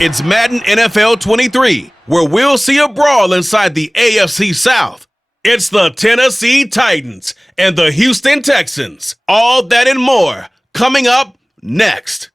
It's Madden NFL 23, where we'll see a brawl inside the AFC South. It's the Tennessee Titans and the Houston Texans. All that and more coming up next.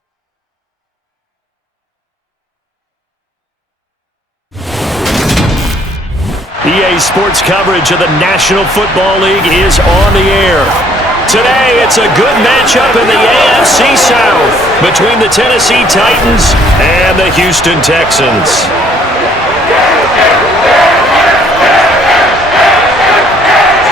EA Sports coverage of the National Football League is on the air. Today, it's a good matchup in the AFC South between the Tennessee Titans and the Houston Texans.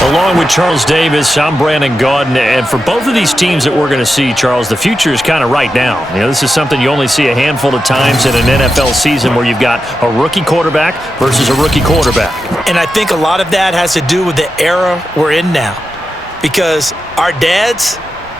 Along with Charles Davis, I'm Brandon Gaudin, and for both of these teams that we're going to see, Charles, the future is kind of right now. You know, this is something you only see a handful of times in an NFL season where you've got a rookie quarterback versus a rookie quarterback. And I think a lot of that has to do with the era we're in now, because our dads,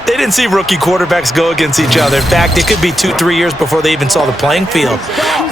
they didn't see rookie quarterbacks go against each other. In fact, it could be 2-3 years before they even saw the playing field.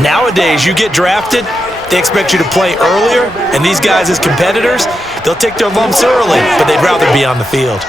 Nowadays, you get drafted, they expect you to play earlier, and these guys as competitors, they'll take their lumps early, but they'd rather be on the field.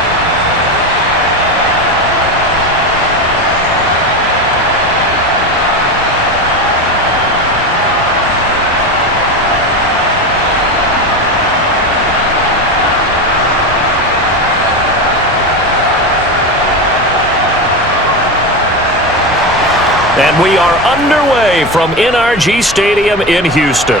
And we are underway from NRG Stadium in Houston.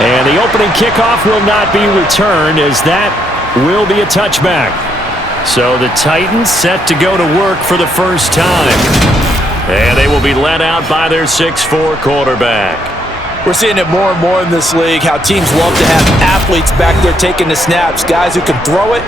And the opening kickoff will not be returned, as that will be a touchback. So the Titans set to go to work for the first time. And they will be led out by their 6'4" quarterback. We're seeing it more and more in this league, how teams love to have athletes back there taking the snaps, guys who can throw it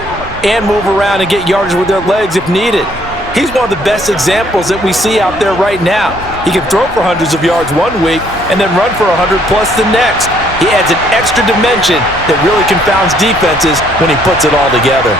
and move around and get yardage with their legs if needed. He's one of the best examples that we see out there right now. He can throw for hundreds of yards one week and then run for 100+ the next. He adds an extra dimension that really confounds defenses when he puts it all together.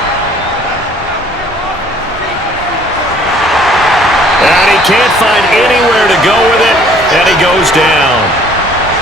And he can't find anywhere to go with it, and he goes down.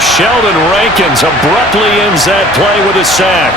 Sheldon Rankins abruptly ends that play with a sack.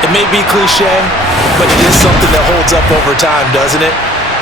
It may be cliche, but it is something that holds up over time, doesn't it?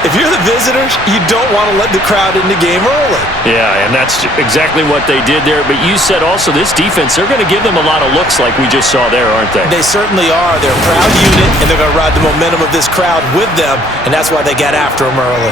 If you're the visitors, you don't want to let the crowd in the game early. Yeah, and that's exactly what they did there. But you said also this defense, they're going to give them a lot of looks like we just saw there, aren't they? They certainly are. They're a proud unit, and they're going to ride the momentum of this crowd with them, and that's why they got after them early.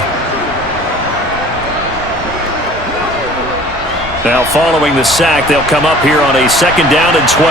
Now, following the sack, they'll come up here on a 2nd down and 12.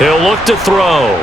He'll look to throw.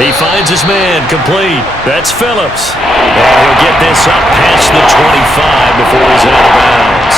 He finds his man complete. That's Phillips. And he'll get this up past the 25 before he's out of bounds.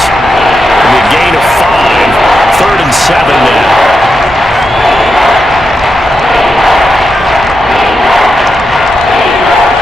And a gain of 5, 3rd and 7 now.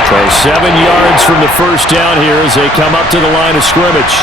So 7 yards from the first down here as they come up to the line of scrimmage.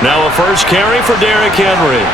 Now a first carry for Derrick Henry.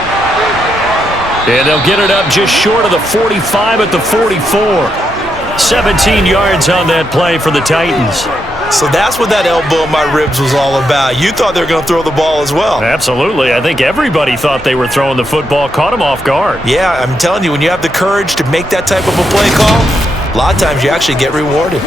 And they'll get it up just short of the 45 at the 44. 17 yards on that play for the Titans. So that's what that elbow in my ribs was all about. You thought they were going to throw the ball as well. Absolutely. I think everybody thought they were throwing the football, caught him off guard. Yeah, I'm telling you, when you have the courage to make that type of a play call, a lot of times you actually get rewarded.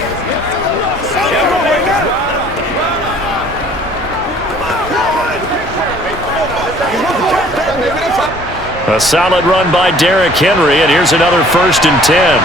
A solid run by Derrick Henry, and here's another 1st and 10.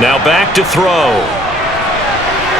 Now back to throw.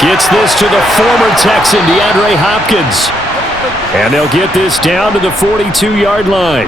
Gets this to the former Texan, DeAndre Hopkins. And they'll get this down to the 42-yard line.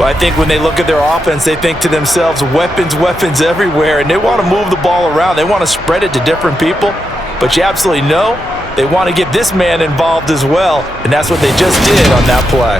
Well, I think when they look at their offense, they think to themselves, weapons, weapons everywhere, and they want to move the ball around. They want to spread it to different people, but you absolutely know they want to get this man involved as well, and that's what they just did on that play.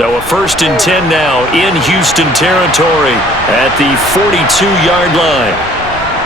So a 1st and 10 now in Houston territory at the 42-yard line.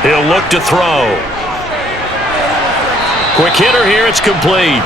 He'll look to throw. Quick hitter here, it's complete.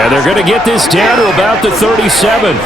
And they're going to get this down to about the 37.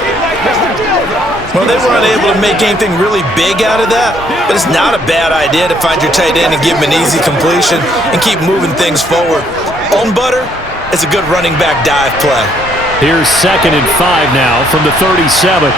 Well, they weren't able to make anything really big out of that, but it's not a bad idea to find your tight end and give him an easy completion and keep moving things forward. On butter, it's a good running back dive play. Here's 2nd and 5 now from the 37.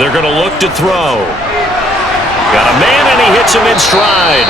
They're going to look to throw. Got a man, and he hits him in stride.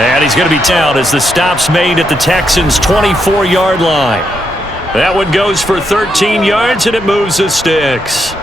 And he's going to be down as the stop's made at the Texans' 24-yard line. That one goes for 13 yards, and it moves the sticks.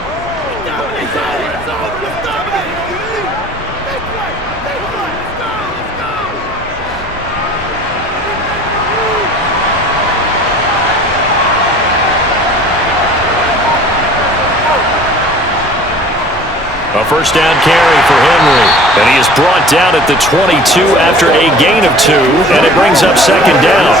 A first down carry for Henry. And he is brought down at the 22 after a gain of 2. And it brings up 2nd down.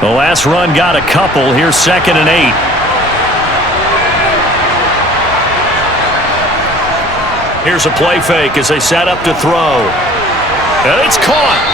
The last run got a couple. Here's 2nd and 8. Here's a play fake as they set up to throw. And it's caught.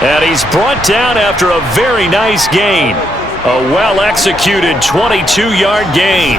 And he's brought down after a very nice gain. A well-executed 22-yard gain.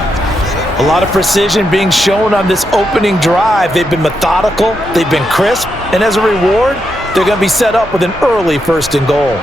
A lot of precision being shown on this opening drive. They've been methodical, they've been crisp, and as a reward, they're going to be set up with an early 1st and goal.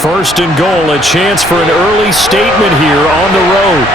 First and goal, a chance for an early statement here on the road.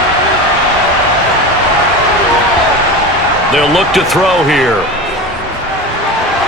They'll look to throw here.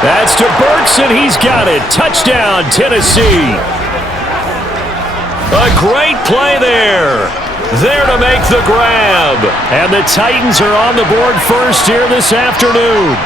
That's to Burks, and he's got it. Touchdown, Tennessee. A great play there. There to make the grab. And the Titans are on the board first here this afternoon.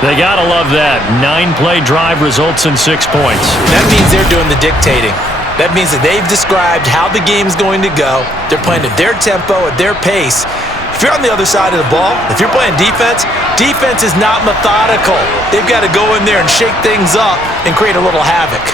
They got to love that. 9-play drive results in 6 points. That means they're doing the dictating. That means that they've described how the game's going to go. They're playing at their tempo, at their pace. If you're on the other side of the ball, if you're playing defense, defense is not methodical. They've got to go in there and shake things up and create a little havoc.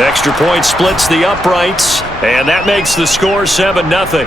The extra point splits the uprights, and that makes the score 7-0.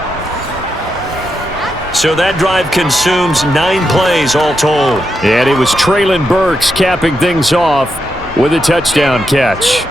So that drive consumes 9 plays all told. And it was Treylon Burks capping things off with a touchdown catch.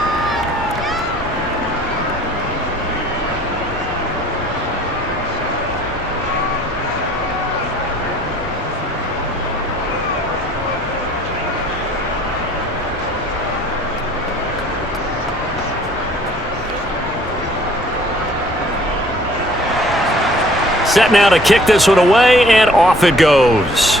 Set now to kick this one away, and off it goes.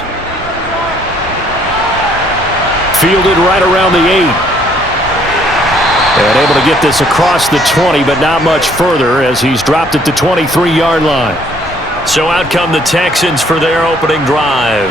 Fielded right around the 8. And able to get this across the 20, but not much further as he's dropped it to 23-yard line. So out come the Texans for their opening drive.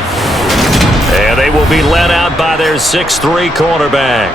And they will be led out by their 6'3" quarterback.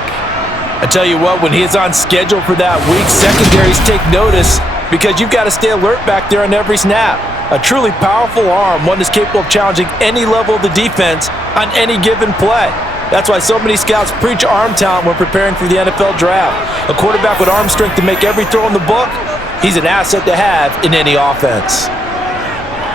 I tell you what, when he's on schedule for that week, secondaries take notice because you've got to stay alert back there on every snap. A truly powerful arm, one that's capable of challenging any level of the defense on any given play. That's why so many scouts preach arm talent when preparing for the NFL draft. A quarterback with arm strength to make every throw in the book, he's an asset to have in any offense.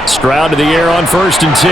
Stroud to the air on 1st and 10.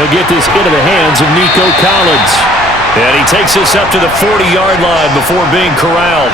He'll get this into the hands of Nico Collins. And he takes this up to the 40-yard line before being corralled.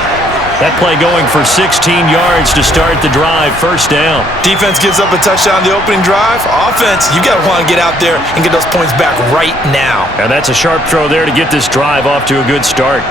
That play going for 16 yards to start the drive, 1st down. Defense gives up a touchdown the opening drive. Offense, you got to want to get out there and get those points back right now. And that's a sharp throw there to get this drive off to a good start.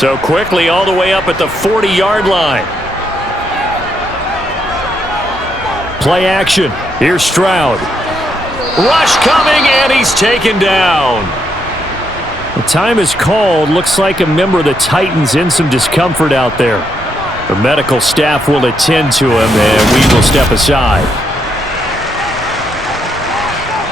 So quickly all the way up at the 40-yard line. Play action. Here's Stroud. Rush coming, and he's taken down. The time is called. Looks like a member of the Titans in some discomfort out there. The medical staff will attend to him, and we will step aside.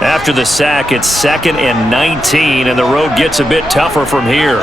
After the sack, it's 2nd and 19, and the road gets a bit tougher from here.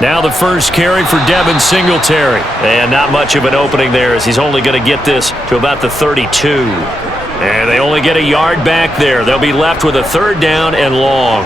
Now the first carry for Devin Singletary. And not much of an opening there, as he's only going to get this to about the 32. And they only get a yard back there. They'll be left with a 3rd down and long.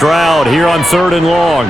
Stroud here on 3rd and long.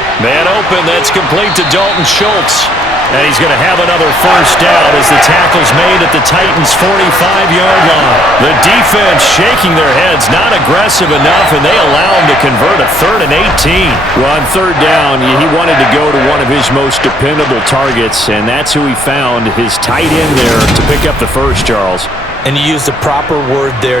Man open, that's complete to Dalton Schultz. And he's going to have another first down as the tackle's made at the Titans' 45-yard line. The defense shaking their heads, not aggressive enough, and they allow him to convert a 3rd and 18. Well, on 3rd down, he wanted to go to one of his most dependable targets, and that's who he found, his tight end there, to pick up the first, Charles. And you use the proper word there,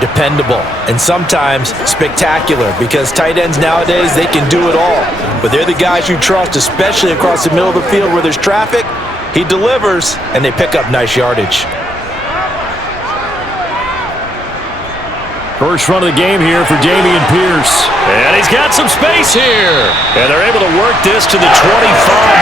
dependable, and sometimes spectacular, because tight ends nowadays, they can do it all. But they're the guys you trust, especially across the middle of the field where there's traffic. He delivers, and they pick up nice yardage. First run of the game here for Dameon Pierce. And he's got some space here. And they're able to work this to the 25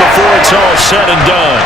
before it's all said and done.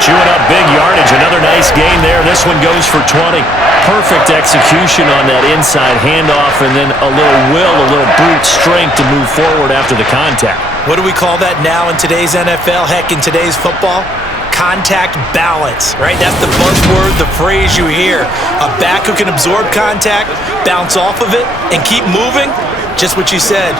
Chewing up big yardage. Another nice gain there. This one goes for 20. Perfect execution on that inside handoff, and then a little brute strength to move forward after the contact. What do we call that now in today's NFL? Heck, in today's football? Contact balance, right? That's the buzzword, the phrase you hear. A back who can absorb contact, bounce off of it, and keep moving. Just what you said.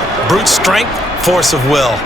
Brute strength, force of will.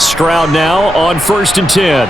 Stroud now on 1st and 10.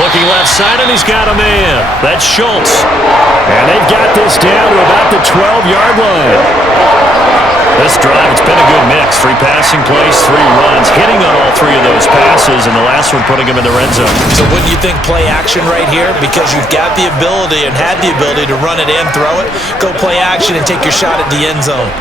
Looking left side, and he's got a man. That's Schultz. And they've got this down to about the 12-yard line. This drive, it's been a good mix. 3 passing plays, 3 runs, hitting on all 3 of those passes, and the last one putting him in the red zone. So wouldn't you think play action right here? Because you've got the ability and had the ability to run it and throw it. Go play action and take your shot at the end zone.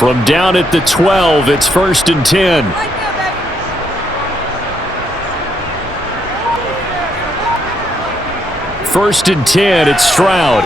From down at the 12, it's 1st and 10. First and 10, it's Stroud.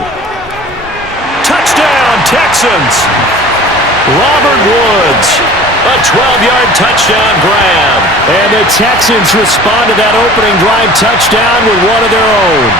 Touchdown, Texans! Robert Woods, a 12-yard touchdown grab. And the Texans respond to that opening drive touchdown with one of their own.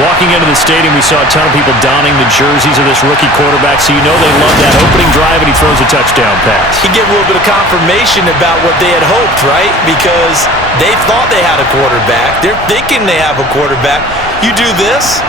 Walking into the stadium, we saw a ton of people donning the jerseys of this rookie quarterback, so you know they love that opening drive, and he throws a touchdown pass. You get a little bit of confirmation about what they had hoped, right? Because they thought they had a quarterback. They're thinking they have a quarterback. You do this,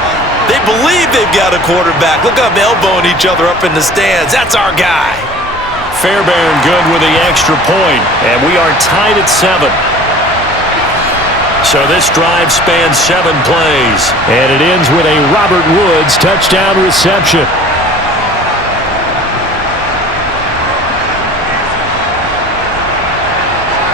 they believe they've got a quarterback. Look up, elbowing each other up in the stands. That's our guy. Fairbairn good with the extra point, and we are tied at 7. So this drive spans 7 plays. And it ends with a Robert Woods touchdown reception.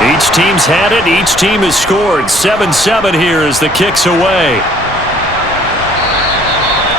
Each team's had it. Each team has scored. 7-7 here as the kick's away.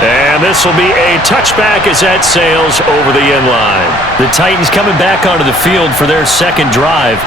And this will be a touchback as that sails over the end line. The Titans coming back onto the field for their second drive.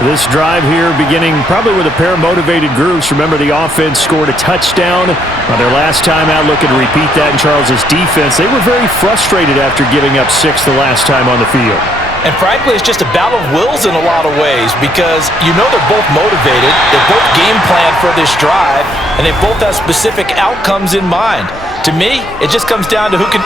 This drive here beginning probably with a pair of motivated groups. Remember, the offense scored a touchdown on their last time out, looking to repeat that in Charles' defense. They were very frustrated after giving up 6 the last time on the field. And frankly, it's just a battle of wills in a lot of ways because you know they're both motivated, they both game plan for this drive, and they both have specific outcomes in mind. To me, it just comes down to who can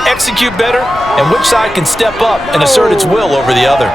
execute better and which side can step up and assert its will over the other.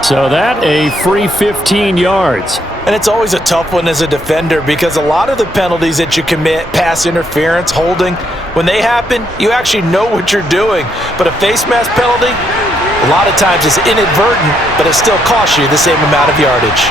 So that a free 15 yards. And it's always a tough one as a defender because a lot of the penalties that you commit, pass interference, holding, when they happen, you actually know what you're doing. But a face mask penalty, a lot of times it's inadvertent, but it still costs you the same amount of yardage.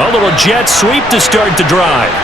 A little jet sweep to start the drive.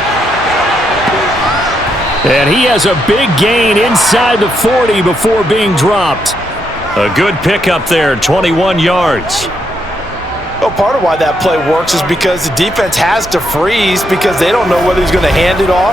And he has a big gain inside the 40 before being dropped. A good pickup there, 21 yards. Well, part of why that play works is because the defense has to freeze because they don't know whether he's going to hand it off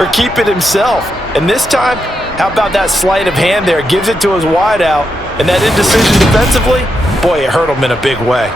or keep it himself. And this time, how about that sleight of hand there? Gives it to his wideout, and that indecision defensively, boy, it hurt him in a big way.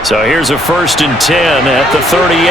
So here's a 1st and 10 at the 38.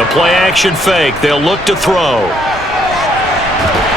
The play-action fake. They'll look to throw.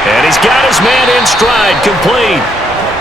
And he's got his man in stride, complete.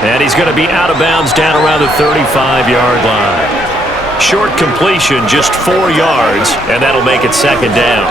And he's going to be out of bounds down around the 35-yard line. Short completion, just 4 yards, and that'll make it 2nd down.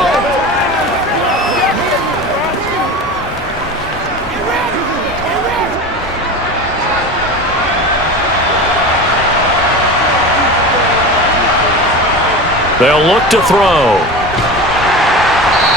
They'll look to throw.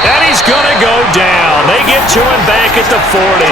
And he's going to go down. They get to him back at the 40.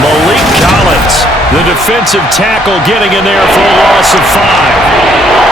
Malik Collins, the defensive tackle, getting in there for a loss of 5.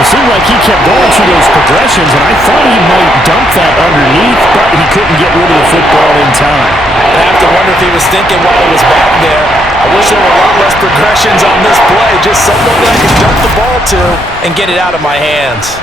It seemed like he kept going through those progressions, and I thought he might dump that underneath, but he couldn't get rid of the football in time. I have to wonder if he was thinking while he was back there, I wish there were a lot less progressions on this play, just someone that I could dump the ball to and get it out of my hands.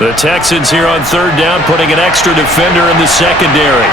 The Texans here on 3rd down, putting an extra defender in the secondary.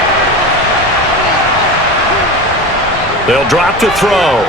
They'll drop to throw.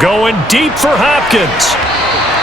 Going deep for Hopkins.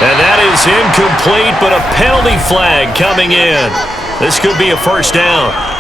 And that is incomplete, but a penalty flag coming in. This could be a 1st down.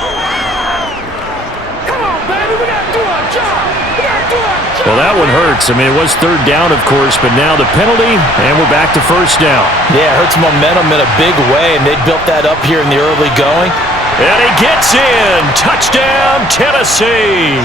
Well, that one hurts. I mean, it was 3rd down, of course, but now the penalty, and we're back to 1st down. Yeah, it hurts momentum in a big way, and they built that up here in the early going. And he gets in. Touchdown, Tennessee.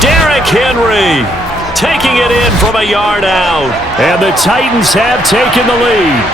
Derrick Henry taking it in from a yard out. And the Titans have taken the lead.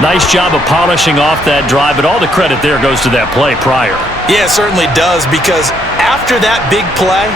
Nice job of polishing off that drive, but all the credit there goes to that play prior. Yeah, it certainly does, because after that big play,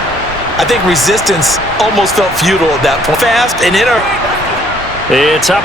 I think resistance almost felt futile at that point. Fast and It's up.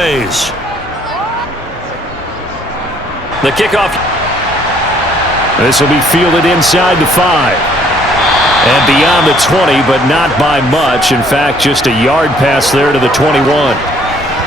The kickoff. This will be fielded inside the 5. And beyond the 20, but not by much. In fact, just a yard pass there to the 21.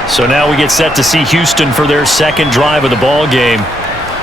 So now we get set to see Houston for their 2nd drive of the ball game.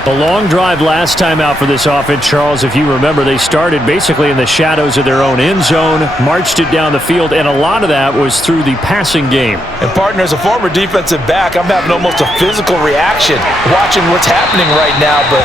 A long drive last time out for this offense, Charles. If you remember, they started basically in the shadows of their own end zone, marched it down the field, and a lot of that was through the passing game. And partner, as a former defensive back, I'm having almost a physical reaction watching what's happening right now, but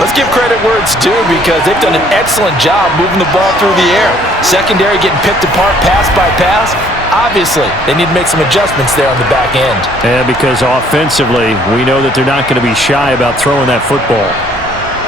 let's give credit where it's due because they've done an excellent job moving the ball through the air. Secondary getting picked apart pass by pass. Obviously, they need to make some adjustments there on the back end. And because offensively, we know that they're not going to be shy about throwing that football.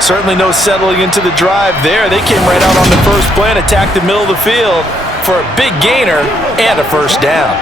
Certainly no settling into the drive there. They came right out on the first play and attacked the middle of the field for a big gainer and a 1st down.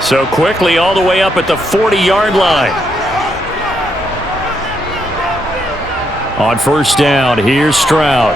So quickly all the way up at the 40-yard line. On 1st down, here's Stroud.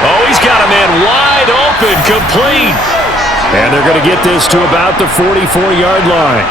Oh, he's got a man wide open, complete. And they're going to get this to about the 44-yard line.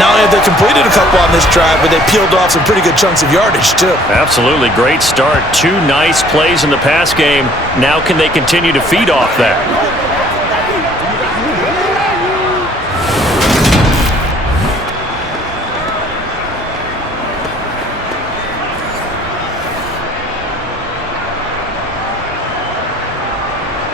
Not only have they completed a couple on this drive, but they peeled off some pretty good chunks of yardage, too. Absolutely. Great start. 2 nice plays in the pass game. Now can they continue to feed off that?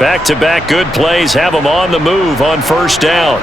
Back-to-back good plays have them on the move on first down.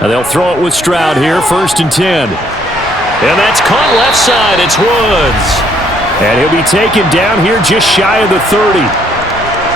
Now they'll throw it with Stroud here, 1st and 10. And that's caught left side. It's Woods. And he'll be taken down here just shy of the 30.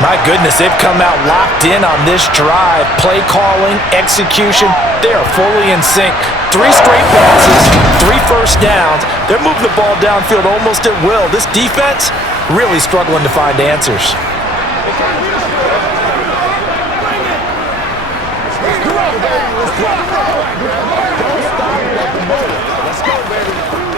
My goodness, they've come out locked in on this drive. Play calling, execution, they are fully in sync. 3 straight passes, 3 first downs. They're moving the ball downfield almost at will. This defense really struggling to find answers.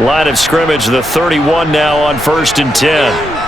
Line of scrimmage, the 31 now on 1st and 10.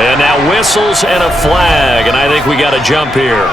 And now whistles and a flag, and I think we got a jump here.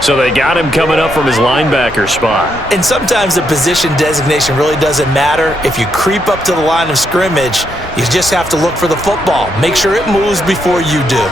So they got him coming up from his linebacker spot. And sometimes the position designation really doesn't matter. If you creep up to the line of scrimmage, you just have to look for the football. Make sure it moves before you do.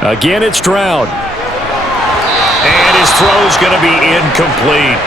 Again, it's Stroud. And his throw's going to be incomplete.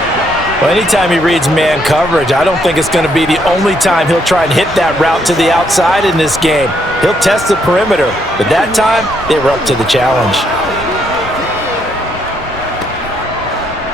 Well, anytime he reads man coverage, I don't think it's going to be the only time he'll try and hit that route to the outside in this game. He'll test the perimeter, but that time, they were up to the challenge.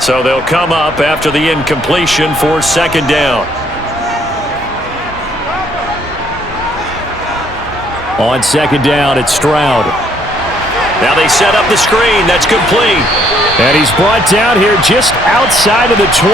So they'll come up after the incompletion for 2nd down. On 2nd down, it's Stroud. Now they set up the screen. That's complete. And he's brought down here just outside of the 20.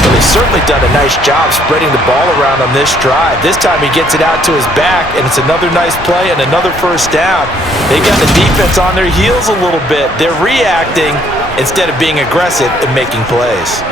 Well, they've certainly done a nice job spreading the ball around on this drive. This time he gets it out to his back, and it's another nice play and another first down. They got the defense on their heels a little bit. They're reacting instead of being aggressive and making plays.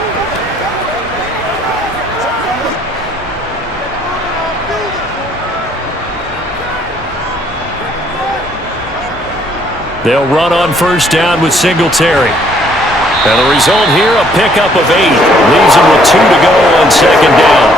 They'll run on first down with Singletary. And the result here, a pickup of 8. Leaves them with 2 to go on 2nd down.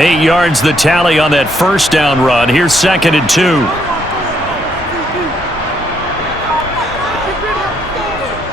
Eight yards the tally on that first down run. Here's 2nd and 2.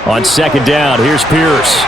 On 2nd down, here's Pierce.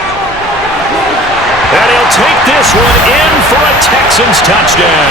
And he'll take this one in for a Texans touchdown.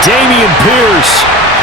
Damian Pierce.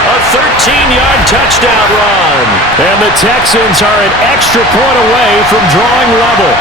A 13-yard touchdown run. And the Texans are an extra point away from drawing level.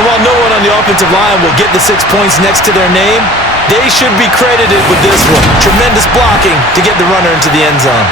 And while no one on the offensive line will get the 6 points next to their name, they should be credited with this one. Tremendous blocking to get the runner into the end zone.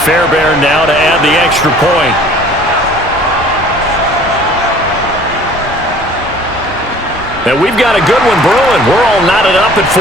Fairbairn now to add the extra point. And we've got a good one brewing. We're all knotted up at 14.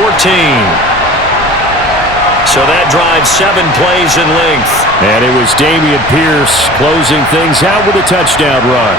So that drives 7 plays in length. And it was Damian Pierce closing things out with a touchdown run.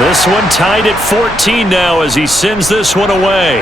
This one tied at 14 now as he sends this one away.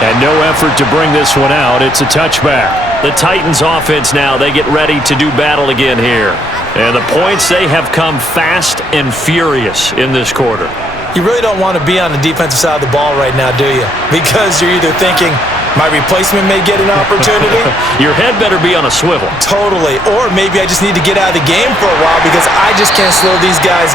And no effort to bring this one out. It's a touchback. The Titans offense now, they get ready to do battle again here. And the points, they have come fast and furious in this quarter. You really don't want to be on the defensive side of the ball right now, do you? Because you're either thinking, My replacement may get an opportunity. Your head better be on a swivel. Totally. Or maybe I just need to get out of the game for a while because I just can't slow these guys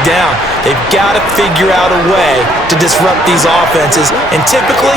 down. They've got to figure out a way to disrupt these offenses. And typically,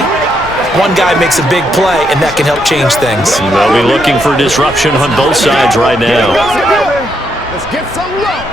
one guy makes a big play, and that can help change things. They'll be looking for disruption on both sides right now. Let's get some love.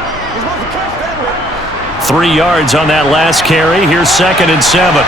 3 yards on that last carry. Here's 2nd and 7.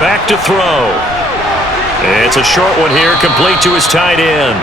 Back to throw. It's a short one here, complete to his tight end.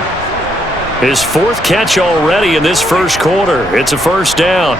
His 4th catch already in this first quarter. It's a first down.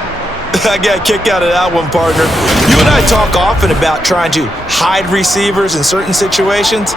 I got a kick out of that one, partner. You and I talk often about trying to hide receivers in certain situations,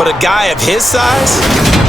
but a guy of his size,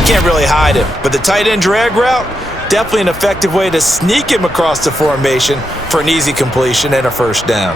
can't really hide him. But the tight end drag route, definitely an effective way to sneak him across the formation for an easy completion and a first down.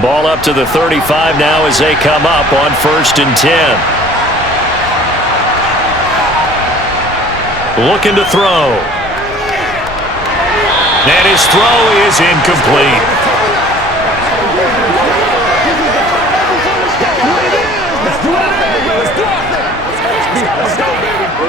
Ball up to the 35 now as they come up on 1st and 10. Looking to throw. And his throw is incomplete.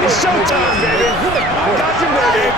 It's showtime, baby. I got you, baby.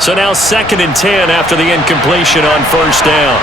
So now 2nd and 10 after the incompletion on first down.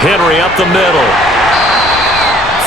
Henry up the middle.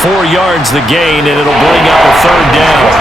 4 yards the gain, and it'll bring up a 3rd down.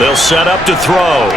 They'll set up to throw.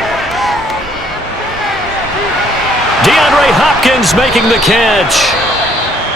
DeAndre Hopkins making the catch.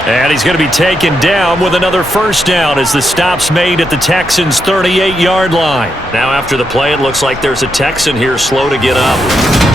And he's going to be taken down with another first down as the stop's made at the Texans' 38-yard line. Now after the play, it looks like there's a Texan here slow to get up.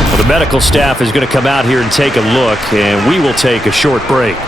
Well, the medical staff is going to come out here and take a look, and we will take a short break.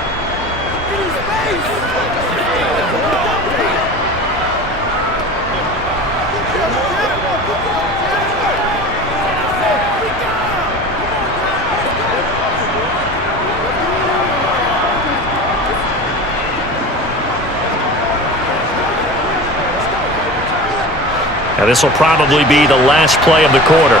And this will probably be the last play of the quarter.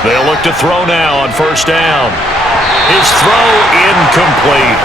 They'll look to throw now on first down. His throw incomplete.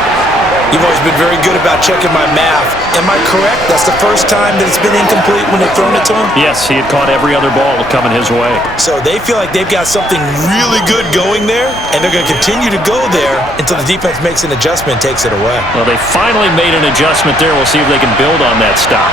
You've always been very good about checking my math. Am I correct? That's the first time that it's been incomplete when they've thrown it to him? Yes, he had caught every other ball coming his way. So they feel like they've got something really good going there, and they're going to continue to go there until the defense makes an adjustment and takes it away. Well, they finally made an adjustment there. We'll see if they can build on that stop.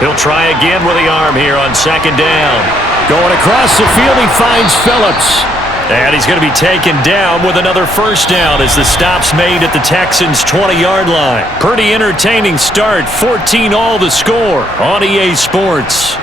He'll try again with the arm here on 2nd down. Going across the field, he finds Phillips. And he's going to be taken down with another first down as the stop's made at the Texans' 20-yard line. Pretty entertaining start. 14-all the score on EA Sports.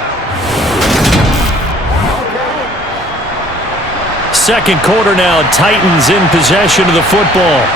Second quarter now, Titans in possession of the football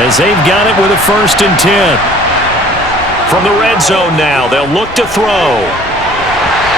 as they've got it with a 1st and 10. From the red zone now, they'll look to throw.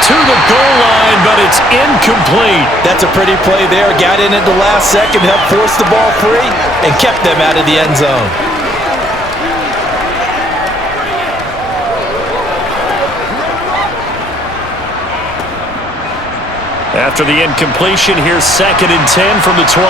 To the goal line, but it's incomplete. That's a pretty play there. Got in at the last second, helped force the ball free, and kept them out of the end zone. After the incompletion, here's 2nd and 10 from the 20.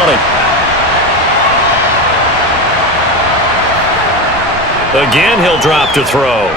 Again, he'll drop to throw.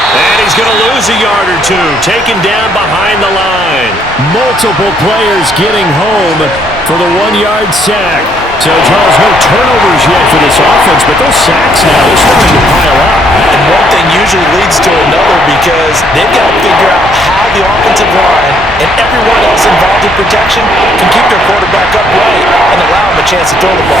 And he's going to lose a yard or two, taken down behind the line. Multiple players getting home for the 1-yard sack. So, Charles, no turnovers yet for this offense, but those sacks now, they're starting to pile up. And one thing usually leads to another because they've got to figure out how the offensive line and everyone else involved in protection can keep their quarterback upright and allow him a chance to throw the ball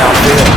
downfield.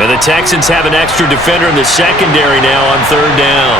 And the Texans have an extra defender in the secondary now on third down.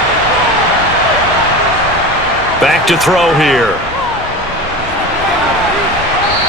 Back to throw here.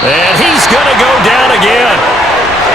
And he's going to go down again.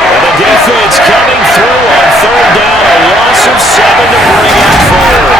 And the defense coming through on third down. A loss of 7 to bring up third.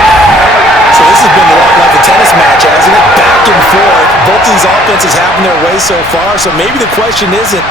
So this has been like a tennis match, hasn't it? Back and forth. Both these offenses having their way so far. So maybe the question isn't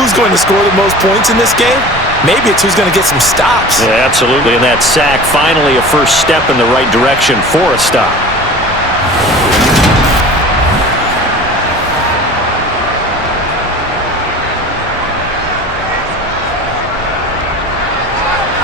who's going to score the most points in this game. Maybe it's who's going to get some stops. Yeah, absolutely. And that sack, finally a first step in the right direction for a stop.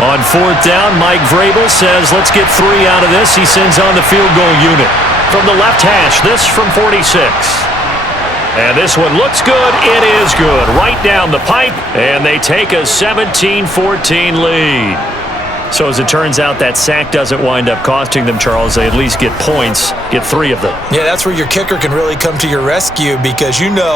On fourth down, Mike Vrabel says, let's get 3 out of this. He sends on the field goal unit. From the left hash, this from 46. And this one looks good. It is good. Right down the pipe. And they take a 17-14 lead. So as it turns out, that sack doesn't wind up costing them, Charles. They at least get points, get 3 of them. Yeah, that's where your kicker can really come to your rescue because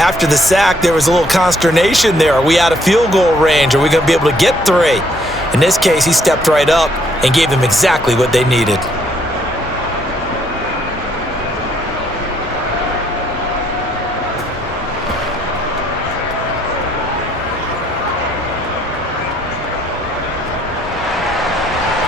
after the sack, there was a little consternation there. Are we out of field goal range? Are we going to be able to get 3? In this case, he stepped right up and gave them exactly what they needed.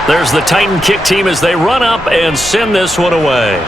There's the Titan kick team as they run up and send this one away.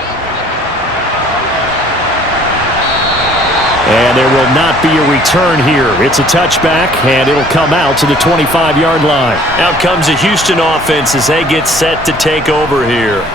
And there will not be a return here. It's a touchback, and it'll come out to the 25-yard line. Out comes the Houston offense as they get set to take over here.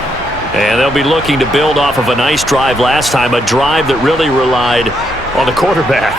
And they'll be looking to build off of a nice drive last time, a drive that really relied on the quarterback.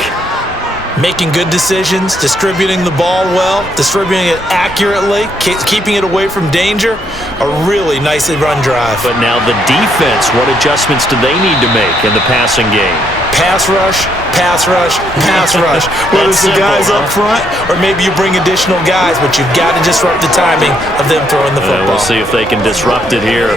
Making good decisions, distributing the ball well, distributing it accurately, keeping it away from danger. A really nicely run drive. But now the defense, what adjustments do they need to make in the passing game? Pass rush, pass rush, pass rush. Whether it's the guys up front or maybe you bring additional guys, but you've got to disrupt the timing of them throwing the football. We'll see if they can disrupt it here.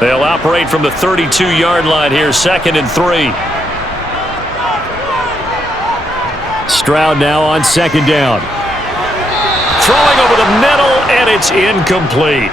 They'll operate from the 32-yard line here, 2nd and 3. Stroud now on 2nd down. Throwing over the middle, and it's incomplete.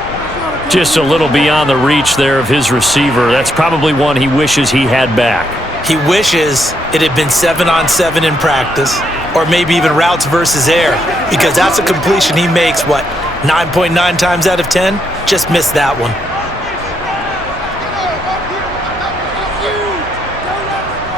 Just a little beyond the reach there of his receiver. That's probably one he wishes he had back. He wishes it had been 7-on-7 in practice, or maybe even routes versus air, because that's a completion he makes, 9.9 times out of 10? Just missed that one.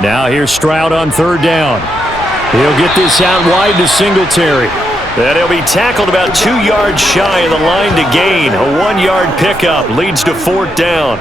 Now here's Stroud on 3rd down. He'll get this out wide to Singletary. Then he'll be tackled about 2 yards shy of the line to gain. A 1-yard pickup leads to 4th down.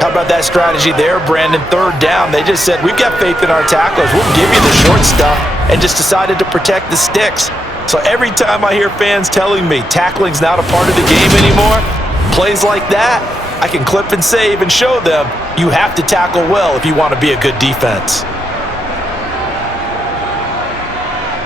How about that strategy there, Brandon? 3rd down. They just said, we've got faith in our tacklers. We'll give you the short stuff, and just decided to protect the sticks. So every time I hear fans telling me tackling's not a part of the game anymore, plays like that, I can clip and save and show them you have to tackle well if you want to be a good defense.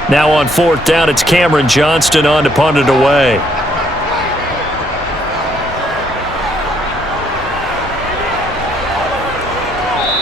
Now on 4th down, it's Cameron Johnston on to punt it away.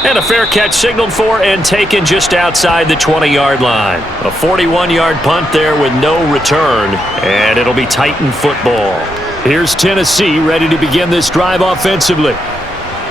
And a fair catch signaled for and taken just outside the 20-yard line. A 41-yard punt there with no return, and it'll be Titan football. Here's Tennessee ready to begin this drive offensively.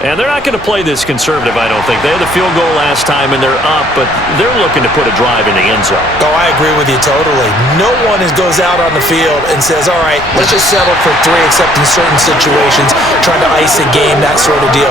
And they're not going to play this conservative, I don't think. They had the field goal last time, and they're up, but they're looking to put a drive in the end zone. Oh, I agree with you totally. No one goes out on the field and says, all right, let's just settle for 3, except in certain situations, trying to ice a game, that sort of deal.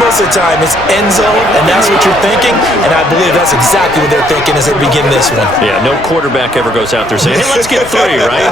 Most of the time, it's end zone, and that's what you're thinking, and I believe that's exactly what they're thinking as they begin this one. Yeah, no quarterback ever goes out there saying, hey, let's get 3, right?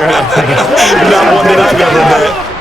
Not one that I've ever met.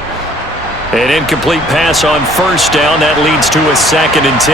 An incomplete pass on 1st down. That leads to a 2nd and 10.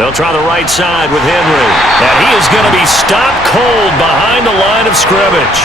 They'll try the right side with Henry. And he is going to be stopped cold behind the line of scrimmage.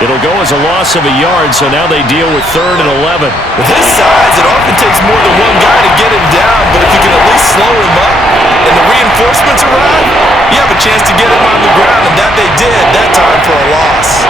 It'll go as a loss of a yard, so now they deal with 3rd and 11. With his size, it often takes more than one guy to get him down, but if you can at least slow him up and the reinforcements arrive, you have a chance to get him on the ground, and that they did that time for a loss.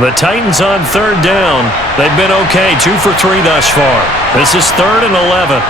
The Titans on third down. They've been okay, 2 for 3 thus far. This is 3rd and 11.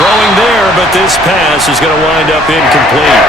Throwing there, but this pass is going to wind up incomplete.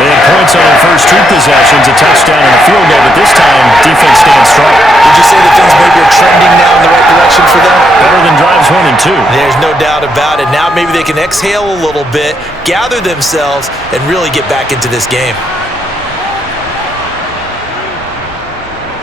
They had points on their first 2 possessions, a touchdown and a field goal, but this time defense stands strong. Would you say that things maybe are trending now in the right direction for them? Better than drives 1 and 2. There's no doubt about it. Now maybe they can exhale a little bit, gather themselves, and really get back into this game.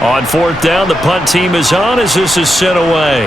On 4th down, the punt team is on as this is sent away.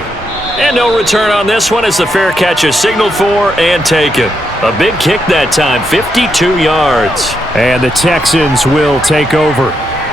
And no return on this one as the fair catch is signaled for and taken. A big kick that time, 52 yards. And the Texans will take over.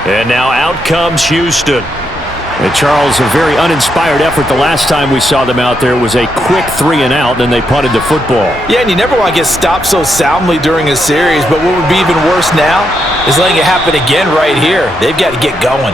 And now out comes Houston. And Charles, a very uninspired effort. The last time we saw them out there was a quick 3 and out, then they punted the football. Yeah, and you never want to get stopped so soundly during a series, but what would be even worse now is letting it happen again right here. They've got to get going.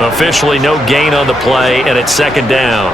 Officially no gain on the play, and it's 2nd down.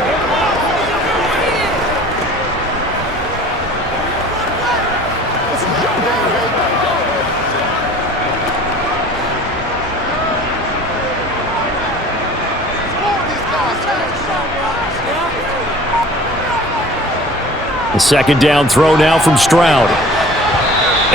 The 2nd down throw now from Stroud.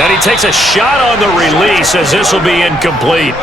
And he takes a shot on the release as this will be incomplete.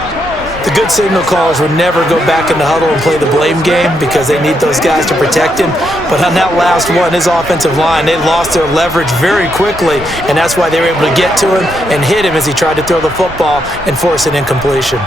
The good signal callers would never go back in the huddle and play the blame game because they need those guys to protect him. But on that last one, his offensive line, they lost their leverage very quickly, and that's why they were able to get to him and hit him as he tried to throw the football and force an incompletion.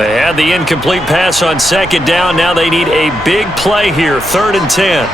They had the incomplete pass on 2nd down. Now they need a big play here, 3rd and 10.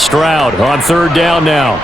Stroud on 3rd down now.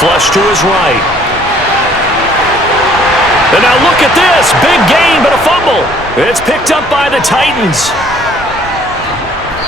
Flush to his right. And now look at this. Big gain, but a fumble. It's picked up by the Titans.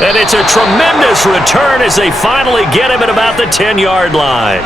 And it's a tremendous return as they finally get him at about the 10-yard line.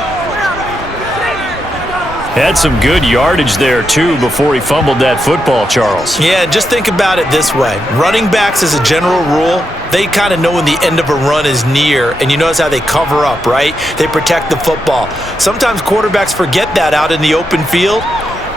Had some good yardage there, too, before he fumbled that football, Charles. Yeah, just think about it this way. Running backs, as a general rule, they kind of know when the end of a run is near, and you notice how they cover up, right? They protect the football. Sometimes quarterbacks forget that out in the open field.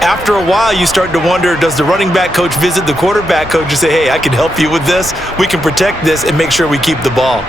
After a while, you start to wonder, does the running back coach visit the quarterback coach and say, hey, I can help you with this. We can protect this and make sure we keep the ball.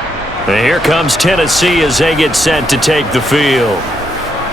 And here comes Tennessee as they get set to take the field.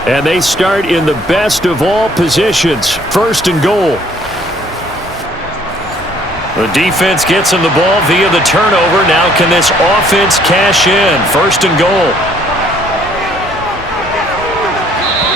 And they start in the best of all positions, 1st and goal. The defense gets him the ball via the turnover. Now can this offense cash in? 1st and goal.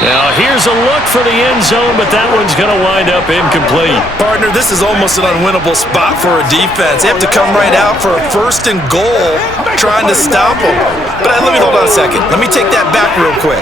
Now here's a look for the end zone, but that one's going to wind up incomplete. Partner, this is almost an unwinnable spot for a defense. They have to come right out for a 1st and goal trying to stop them. But let me hold on a second. Let me take that back real quick.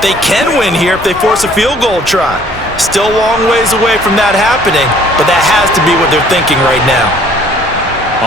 They can win here if they force a field goal try. Still a long ways away from that happening, but that has to be what they're thinking right now.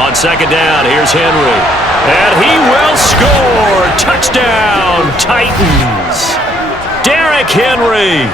On 2nd down, here's Henry. And he will score. Touchdown, Titans. Derrick Henry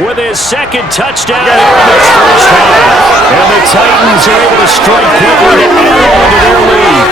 with his 2nd touchdown in this first half. And the Titans are able to strike quickly to add on to their lead.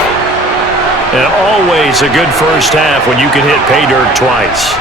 And always a good first half when you can hit pay dirt twice.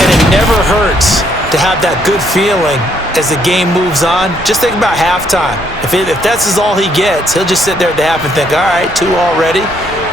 And it never hurts to have that good feeling as the game moves on. Just think about halftime. If that's all he gets, he'll just sit there at the half and think, all right, 2 already.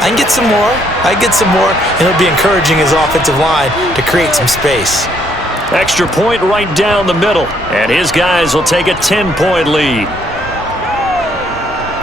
I can get some more. And he'll be encouraging his offensive line to create some space. Extra point right down the middle, and his guys will take a 10-point lead.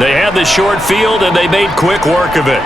They had the short field, and they made quick work of it.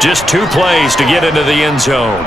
Just 2 plays to get into the end zone.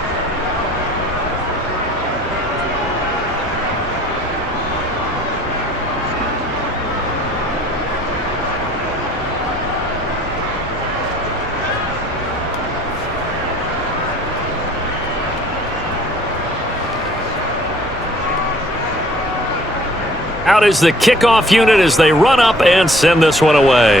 Out is the kickoff unit as they run up and send this one away.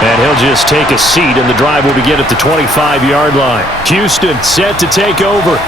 And he'll just take a seat, and the drive will begin at the 25-yard line. Houston set to take over.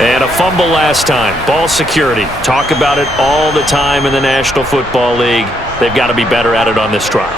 And a fumble last time. Ball security. Talk about it all the time in the National Football League. They've got to be better at it on this drive.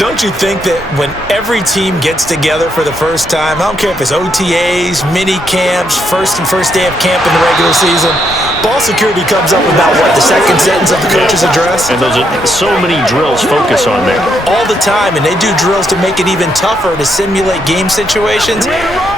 Don't you think that when every team gets together for the first time, I don't care if it's OTAs, mini camps, first day of camp in the regular season, ball security comes up about, what, the second sentence of the coach's address? And those are so many drills focus on there. All the time, and they do drills to make it even tougher to simulate game situations.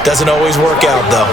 Doesn't always work out, though.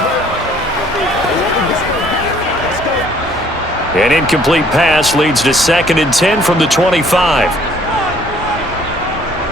An incomplete pass leads to 2nd and 10 from the 25.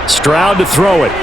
Stroud to throw it.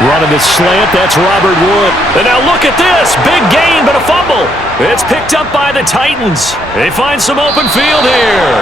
Running the slant, that's Robert Wood. And now look at this. Big gain, but a fumble. It's picked up by the Titans. They find some open field here.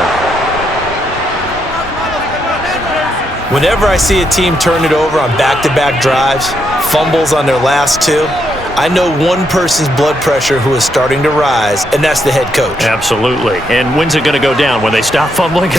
Whenever I see a team turn it over on back-to-back drives, fumbles on their last two, I know one person's blood pressure who is starting to rise, and that's the head coach. Absolutely. And when's it going to go down? When they stop fumbling?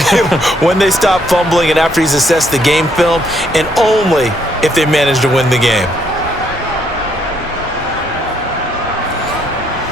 When they stop fumbling and after he's assessed the game film, and only if they manage to win the game.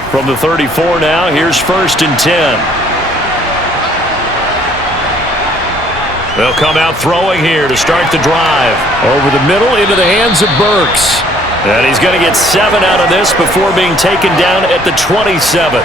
From the 34 now, here's 1st and 10. They'll come out throwing here to start the drive. Over the middle into the hands of Burks. And he's going to get 7 out of this before being taken down at the 27.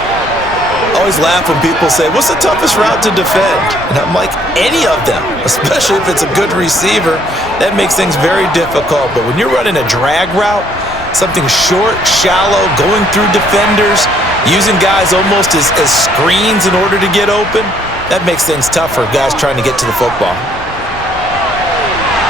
Always laugh when people say, what's the toughest route to defend? And I'm like, any of them, especially if it's a good receiver. That makes things very difficult. But when you're running a drag route, something short, shallow, going through defenders, using guys almost as screens in order to get open, that makes things tough for guys trying to get to the football.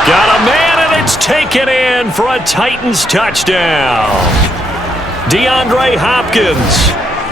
Got a man, and it's taken in for a Titans touchdown. DeAndre Hopkins,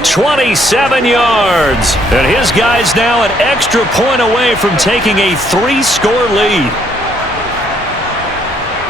27 yards. And his guy's now an extra point away from taking a 3-score lead.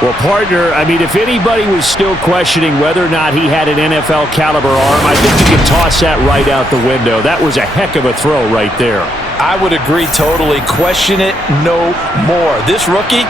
Well, partner, I mean, if anybody was still questioning whether or not he had an NFL caliber arm, I think you can toss that right out the window. That was a heck of a throw right there. I would agree totally. Question it no more. This rookie,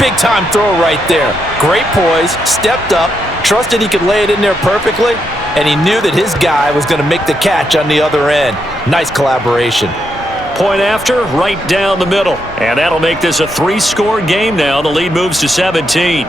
big-time throw right there. Great poise, stepped up, trusted he could lay it in there perfectly, and he knew that his guy was going to make the catch on the other end. Nice collaboration. Point after, right down the middle. And that'll make this a 3-score game now. The lead moves to 17.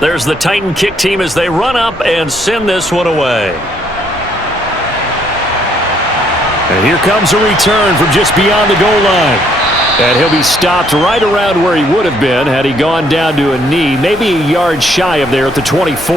There's the Titan kick team as they run up and send this one away. And here comes a return from just beyond the goal line. And he'll be stopped right around where he would have been had he gone down to a knee, maybe a yard shy of there at the 24.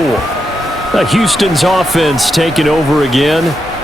Houston's offense taking over again.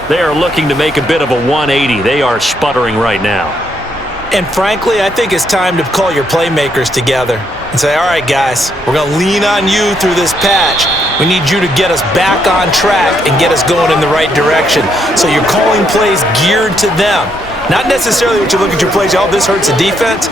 They are looking to make a bit of a 180. They are sputtering right now. And frankly, I think it's time to call your playmakers together and say, all right, guys, we're going to lean on you through this patch. We need you to get us back on track and get us going in the right direction. So you're calling plays geared to them. Not necessarily what you look at your plays, oh, this hurts the defense.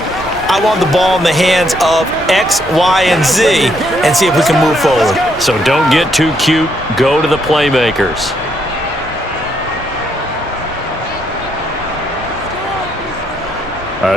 I want the ball in the hands of X, Y, and Z and see if we can move forward. So don't get too cute. Go to the playmakers.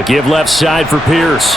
Give left side for Pierce.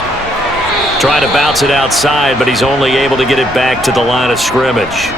Trying to bounce it outside, but he's only able to get it back to the line of scrimmage.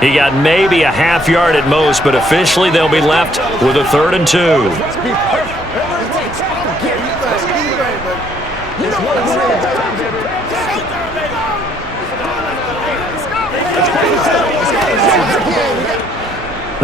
He got maybe a half yard at most, but officially they'll be left with a 3rd and 2.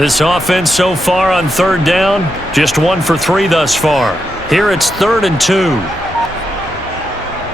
This offense so far on 3rd down, just 1 for 3 thus far. Here it's 3rd and 2.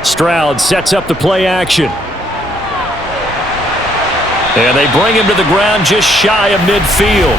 Stroud sets up the play action. And they bring him to the ground just shy of midfield.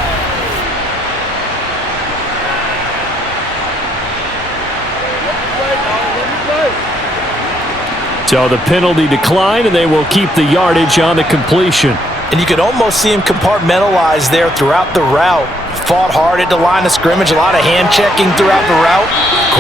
So the penalty declined, and they will keep the yardage on the completion. And you could almost see him compartmentalize there throughout the route, Fought hard at the line of scrimmage, a lot of hand-checking throughout the route.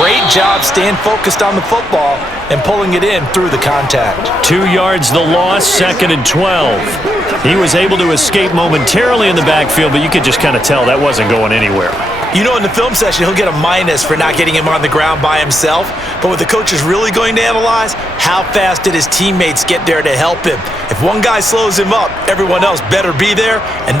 Great job staying focused on the football and pulling it in through the contact. 2 yards the loss, 2nd and 12. He was able to escape momentarily in the backfield, but you could just kind of tell that wasn't going anywhere. You know, in the film session, he'll get a minus for not getting him on the ground by himself. But what the coach is really going to analyze, how fast did his teammates get there to help him? If one guy slows him up, everyone else better be there, and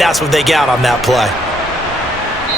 that's what they got on that play.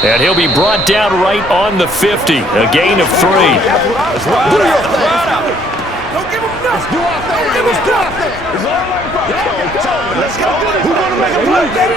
And he'll be brought down right on the 50, a gain of 3. Don't give him nothing. Let's do our thing. Don't give him nothing. It's all like fun. Let's go. Who's going to make a play, baby?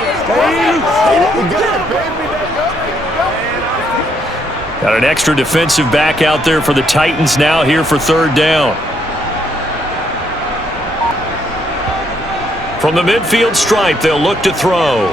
Got an extra defensive back out there for the Titans now here for 3rd down. From the midfield stripe, they'll look to throw.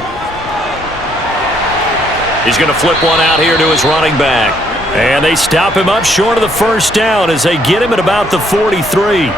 He's going to flip one out here to his running back. And they stop him up short of the 1st down as they get him at about the 43.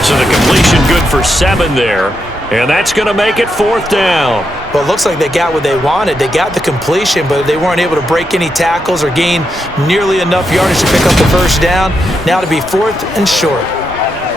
So the completion good for 7 there. And that's going to make it 4th down. Well, it looks like they got what they wanted. They got the completion, but they weren't able to break any tackles or gain nearly enough yardage to pick up the 1st down. Now to be 4th and short.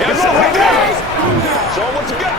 Yes, sir. Show what you got.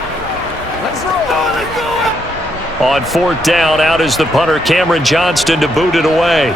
Let's roll. Let's do it. On 4th down, out is the punter, Cameron Johnston, to boot it away.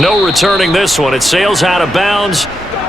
No returning this one. It sails out of bounds,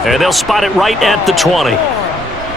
and they'll spot it right at the 20.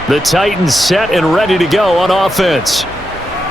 The Titans set and ready to go on offense.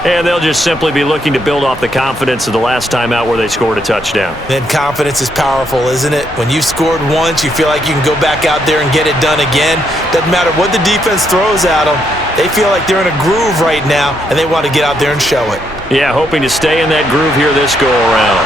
And they'll just simply be looking to build off the confidence of the last time out where they scored a touchdown. Then confidence is powerful, isn't it? When you've scored once, you feel like you can go back out there and get it done again. Doesn't matter what the defense throws at them. They feel like they're in a groove right now, and they want to get out there and show it. Yeah, hoping to stay in that groove here this go-around.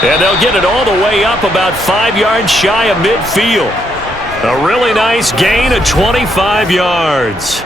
And they'll get it all the way up about 5 yards shy of midfield. A really nice gain of 25 yards.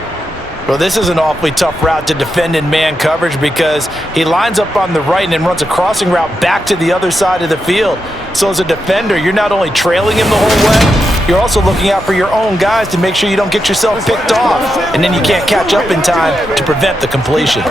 Well, this is an awfully tough route to defend in man coverage because he lines up on the right and then runs a crossing route back to the other side of the field. So as a defender, you're not only trailing him the whole way, you're also looking out for your own guys to make sure you don't get yourself picked off, and then you can't catch up in time to prevent the completion.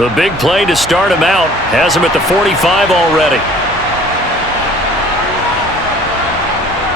The big play to start him out has him at the 45 already.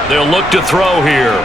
They'll look to throw here.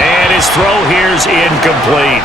And his throw here's incomplete.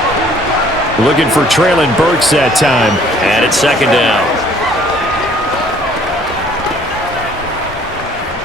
Looking for Traylon Burks that time. And it's 2nd down.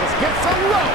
Let's get some love.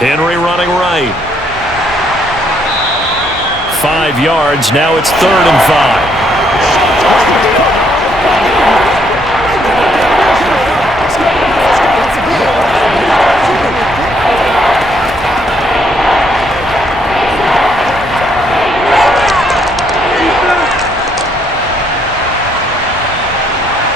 Henry running right. 5 yards. Now it's 3rd and 5.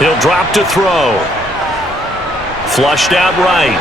He'll drop to throw. Flushed out right.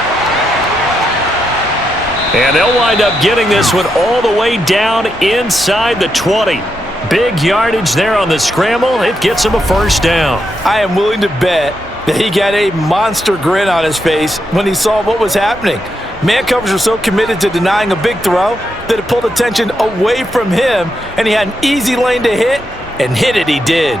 And they'll wind up getting this one all the way down inside the 20. Big yardage there on the scramble. It gets him a 1st down. I am willing to bet that he got a monster grin on his face when he saw what was happening. Man coverage was so committed to denying a big throw that it pulled attention away from him, and he had an easy lane to hit, and hit it he did.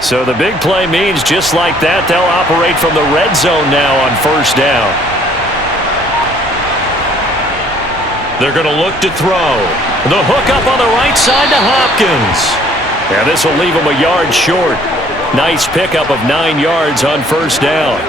So the big play means just like that, they'll operate from the red zone now on 1st down. They're going to look to throw. The hook up on the right side to Hopkins. And this will leave him a yard short. Nice pickup of 9 yards on 1st down.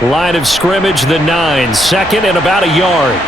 Line of scrimmage, the 9. 2nd and about a yard.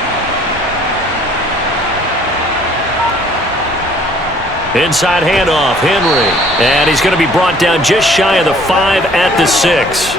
Inside handoff, Henry. And he's going to be brought down just shy of the 5 at the 6.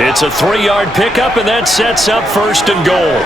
It's a 3-yard pickup, and that sets up 1st and goal.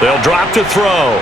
They'll drop to throw.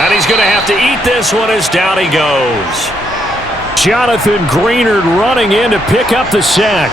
And he's going to have to eat this one as down he goes. Jonathan Greenard running in to pick up the sack.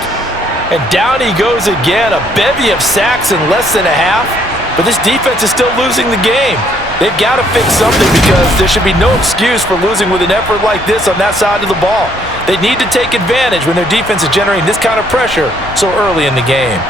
And down he goes again, a bevy of sacks in less than a half. But this defense is still losing the game. They've got to fix something because there should be no excuse for losing with an effort like this on that side of the ball. They need to take advantage when their defense is generating this kind of pressure so early in the game.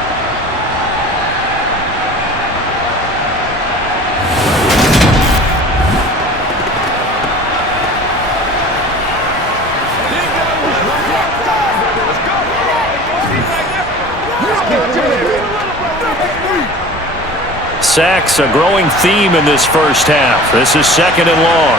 Sacks, a growing theme in this first half. This is 2nd and long.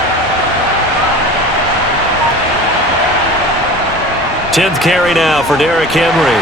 10th carry now for Derrick Henry.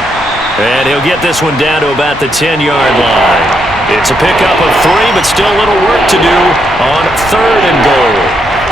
And he'll get this one down to about the 10-yard line. It's a pickup of 3, but still a little work to do on 3rd and goal.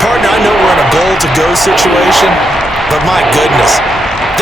Partner, I know we're in a goal-to-go situation, but my goodness,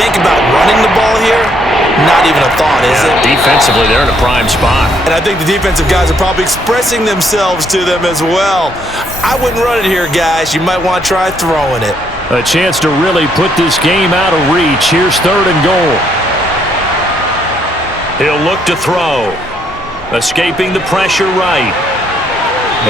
think about running the ball here. Not even a thought, is it? Defensively, they're in a prime spot. And I think the defensive guys are probably expressing themselves to them as well. I wouldn't run it here, guys. You might want to try throwing it. A chance to really put this game out of reach. Here's 3rd and goal. He'll look to throw. Escaping the pressure right.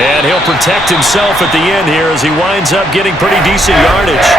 And he'll protect himself at the end here as he winds up getting pretty decent yardage.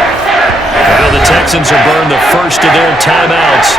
Now the Texans have burned the first of their timeouts.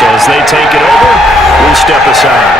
So as they take it over, we'll step aside.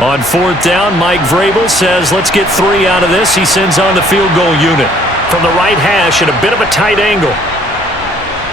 On 4th down, Mike Vrabel says, let's get 3 out of this. He sends on the field goal unit from the right hash at a bit of a tight angle.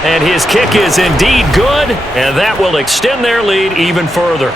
And his kick is indeed good, and that will extend their lead even further.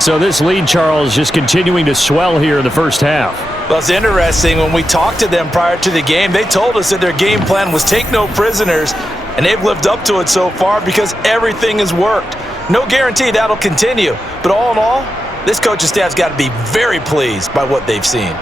So this lead, Charles, just continuing to swell here in the first half. Well, it's interesting. When we talked to them prior to the game, they told us that their game plan was take no prisoners, and they've lived up to it so far because everything has worked. No guarantee that'll continue, but all in all, this coaching staff's got to be very pleased by what they've seen.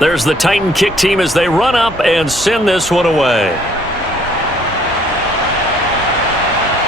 There's the Titan kick team as they run up and send this one away.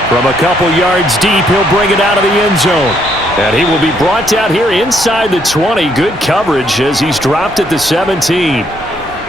From a couple yards deep, he'll bring it out of the end zone. And he will be brought down here inside the 20. Good coverage as he's dropped at the 17.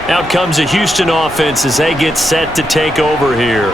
Out comes a Houston offense as they get set to take over here.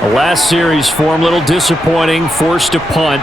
The last series for him, a little disappointing, forced to punt.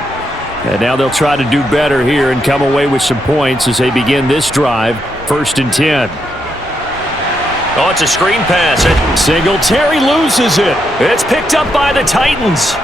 And now they'll try to do better here and come away with some points as they begin this drive. 1st and 10. Oh, it's a screen pass. Singletary loses it. It's picked up by the Titans.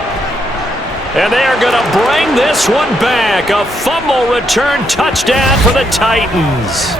And they are going to bring this one back. A fumble return touchdown for the Titans.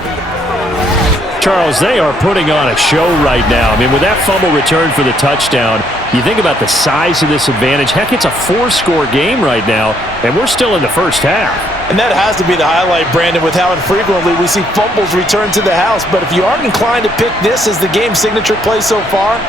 Charles, they are putting on a show right now. I mean, with that fumble return for the touchdown, you think about the size of this advantage. Heck, it's a 4-score game right now, and we're still in the first half. And that has to be the highlight, Brandon, with how infrequently we see fumbles return to the house. But if you aren't inclined to pick this as the game signature play so far,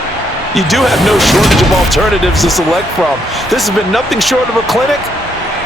you do have no shortage of alternatives to select from. This has been nothing short of a clinic,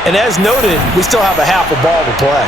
and as noted, we still have a half a ball to play.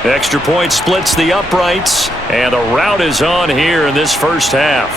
Extra point splits the uprights, and the route is on here in this first half.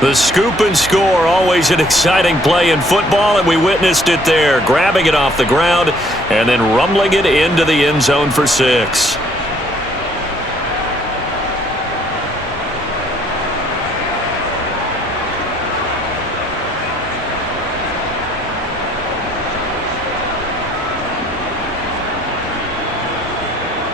The scoop and score, always an exciting play in football, and we witnessed it there, grabbing it off the ground and then rumbling it into the end zone for 6.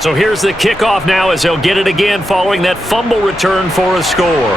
So here's the kickoff now as they'll get it again following that fumble return for a score.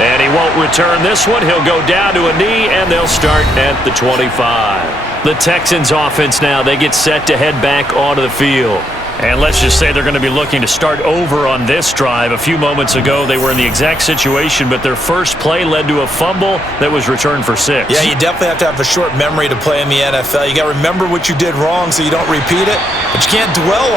And he won't return this one. He'll go down to a knee, and they'll start at the 25. The Texans offense now, they get set to head back onto the field. And let's just say they're going to be looking to start over on this drive. A few moments ago, they were in the exact situation, but their first play led to a fumble that was returned for 6. Yeah, you definitely have to have a short memory to play in the NFL. You got to remember what you did wrong so you don't repeat it, but you can't dwell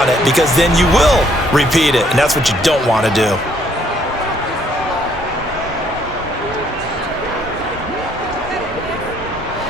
on it because then you will repeat it, and that's what you don't want to do.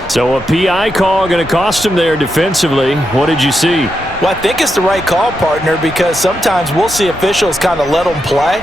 So a PI call going to cost him there defensively. What did you see? Well, I think it's the right call, partner, because sometimes we'll see officials kind of let them play,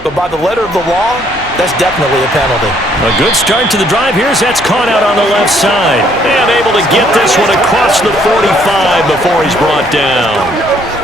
but by the letter of the law, that's definitely a penalty. A good start to the drive. Here's that's caught out on the left side. And able to get this one across the 45 before he's brought down.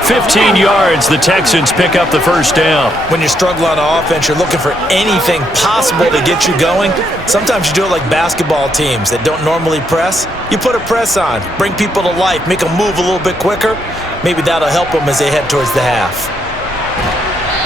15 yards, the Texans pick up the first down. When you struggle on offense, you're looking for anything possible to get you going. Sometimes you do it like basketball teams that don't normally press. You put a press on, bring people to life, make them move a little bit quicker. Maybe that'll help them as they head towards the half.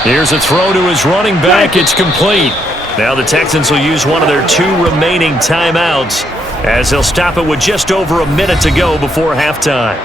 Here's a throw to his running back. It's complete. Now the Texans will use one of their 2 remaining timeouts as they'll stop it with just over a minute to go before halftime.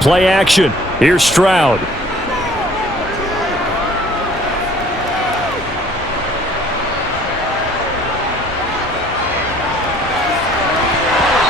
Play action. Here's Stroud.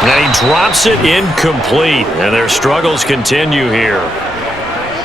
And he drops it incomplete. And their struggles continue here.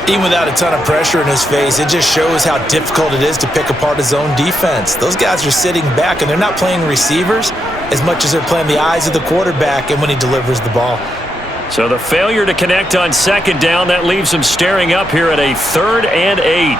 Even without a ton of pressure in his face, it just shows how difficult it is to pick apart his own defense. Those guys are sitting back, and they're not playing receivers as much as they're playing the eyes of the quarterback and when he delivers the ball. So the failure to connect on second down, that leaves them staring up here at a 3rd and 8.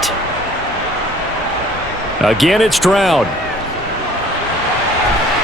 Again, it's Stroud.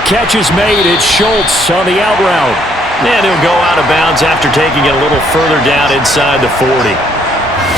Catch is made. It's Schultz on the out route. And he'll go out of bounds after taking it a little further down inside the 40.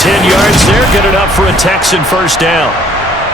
10 yards there, good enough for a Texan first down.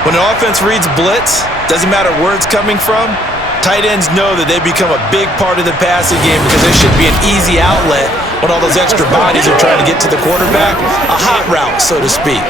When the offense reads blitz, doesn't matter where it's coming from, tight ends know that they become a big part of the passing game because there should be an easy outlet when all those extra bodies are trying to get to the quarterback. A hot route, so to speak.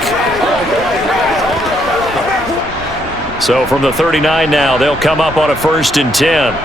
So from the 39 now, they'll come up on a 1st and 10.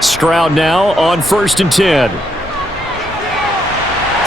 Stroud now on 1st and 10.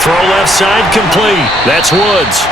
Throw left side complete. That's Woods.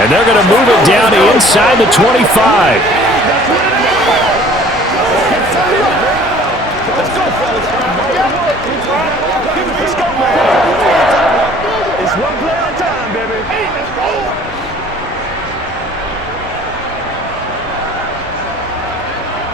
And they're going to move it down to inside the 25.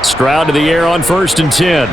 Stroud to the air on 1st and 10.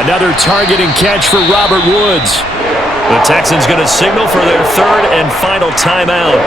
Another target and catch for Robert Woods. The Texans going to signal for their 3rd and final timeout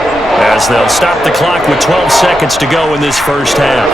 as they'll stop the clock with 12 seconds to go in this first half.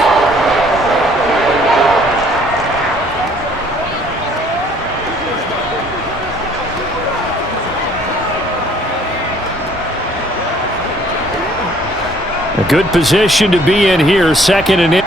A good position to be in here, 2nd and 8.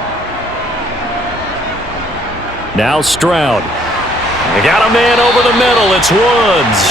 Now Stroud. They got a man over the middle. It's Woods.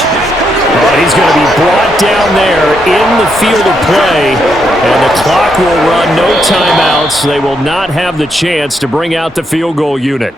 Oh, he's going to be brought down there in the field of play, and the clock will run. No timeouts. They will not have the chance to bring out the field goal unit.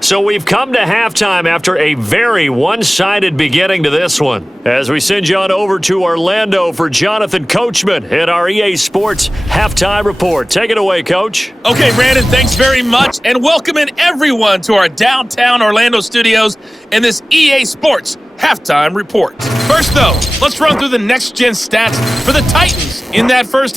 So we've come to halftime after a very one-sided beginning to this one. As we send you on over to Orlando for Jonathan Coachman at our EA Sports Halftime Report. Take it away, Coach. Okay, Brandon, thanks very much, and welcoming everyone to our downtown Orlando studios in this EA Sports Halftime Report. First, though, let's run through the next-gen stats for the Titans in that first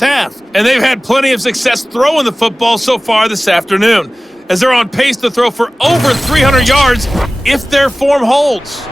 half. And they've had plenty of success throwing the football so far this afternoon, as they're on pace to throw for over 300 yards if their form holds.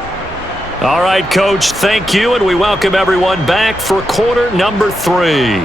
All right, Coach, thank you, and we welcome everyone back for quarter number 3.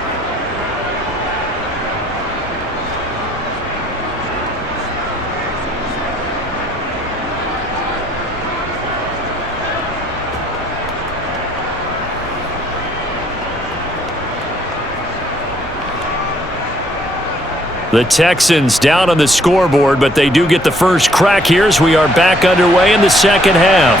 The Texans down on the scoreboard, but they do get the first crack here as we are back underway in the second half.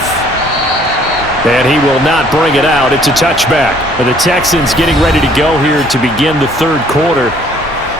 And he will not bring it out. It's a touchback. And the Texans getting ready to go here to begin the third quarter.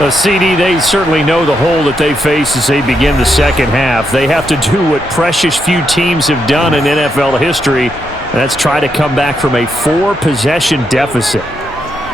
CD, they certainly know the hole that they face as they begin the second half. They have to do what precious few teams have done in NFL history, and that's try to come back from a 4-possession deficit.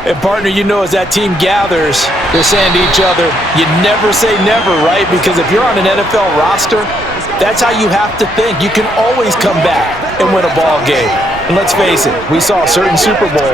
And, partner, you know, as that team gathers, they're saying to each other, you never say never, right? Because if you're on an NFL roster, that's how you have to think. You can always come back and win a ball game. And let's face it, we saw a certain Super Bowl,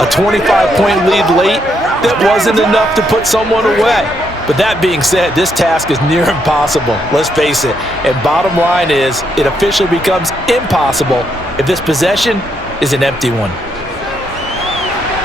a 25-point lead late that wasn't enough to put someone away. But that being said, this task is near impossible. Let's face it. And bottom line is, it officially becomes impossible if this possession is an empty one.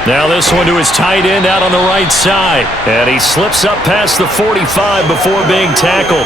Now this one to his tight end out on the right side. And he slips up past the 45 before being tackled.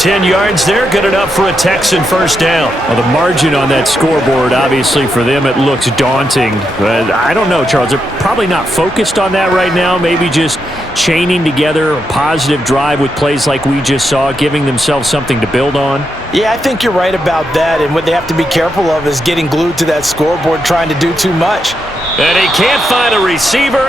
10 yards there, good enough for a Texan first down. Well, the margin on that scoreboard, obviously for them, it looks daunting. But I don't know, Charles. They're probably not focused on that right now. Maybe just chaining together a positive drive with plays like we just saw, giving themselves something to build on. Yeah, I think you're right about that. And what they have to be careful of is getting glued to that scoreboard, trying to do too much. And he can't find a receiver,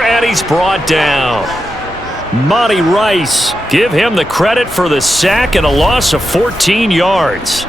and he's brought down. Monty Rice, give him the credit for the sack and a loss of 14 yards.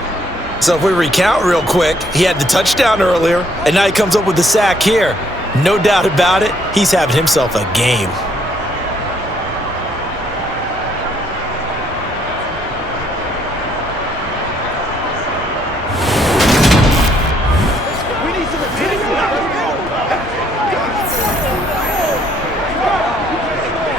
So if we recount real quick, he had the touchdown earlier, and now he comes up with the sack here. No doubt about it, he's having himself a game.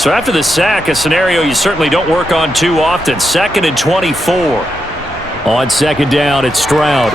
So after the sack, a scenario you certainly don't work on too often. 2nd and 24. On second down, it's Stroud.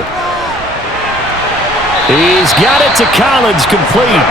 He's got it to Collins, complete.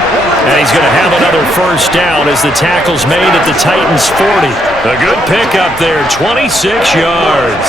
And he's going to have another first down as the tackle's made at the Titans' 40. A good pickup there, 26 yards.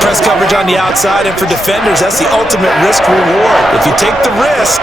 Press coverage on the outside, and for defenders, that's the ultimate risk reward. If you take the risk,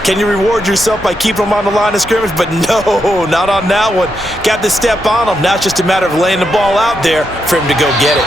can you reward yourself by keeping them on the line of scrimmage? But no, not on that one. Got to step on them. Now it's just a matter of laying the ball out there for him to go get it.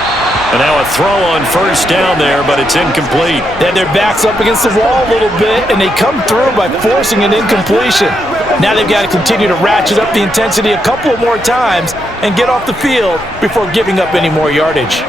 And now a throw on first down there, but it's incomplete. Then their back's up against the wall a little bit, and they come through by forcing an incompletion. Now they've got to continue to ratchet up the intensity a couple of more times and get off the field before giving up any more yardage.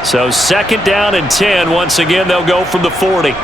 So 2nd down and 10. Once again, they'll go from the 40.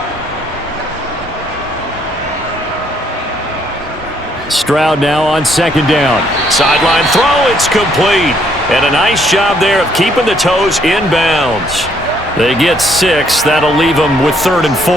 Stroud now on second down. Sideline throw, it's complete. And a nice job there of keeping the toes inbounds. They get 6. That'll leave them with 3rd and 4.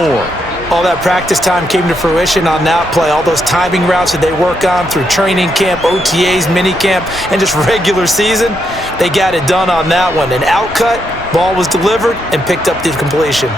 All that practice time came to fruition on that play. All those timing routes that they work on through training camp, OTAs, minicamp, and just regular season, they got it done on that one. An outcut, ball was delivered, and picked up the completion.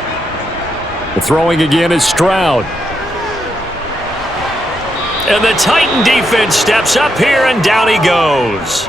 The throwing again is Stroud. And the Titan defense steps up here, and down he goes.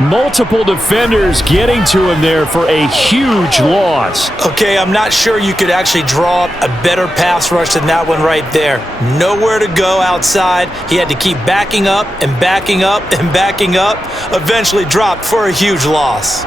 Multiple defenders getting to him there for a huge loss. Okay, I'm not sure you could actually draw up a better pass rush than that one right there. Nowhere to go outside. He had to keep backing up and backing up and backing up. Eventually dropped for a huge loss.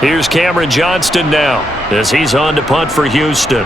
Here's Cameron Johnston now as he's on to punt for Houston.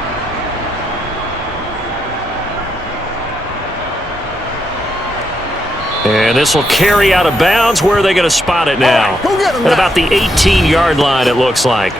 And this will carry out of bounds. Where are they going to spot it now? At about the 18-yard line, it looks like.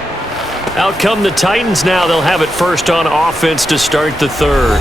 Out come the Titans now. They'll have it first on offense to start the third.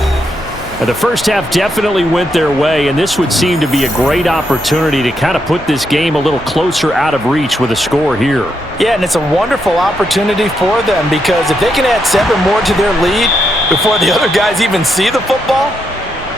The first half definitely went their way, and this would seem to be a great opportunity to kind of put this game a little closer out of reach with a score here. Yeah, and it's a wonderful opportunity for them because if they can add 7 more to their lead before the other guys even see the football,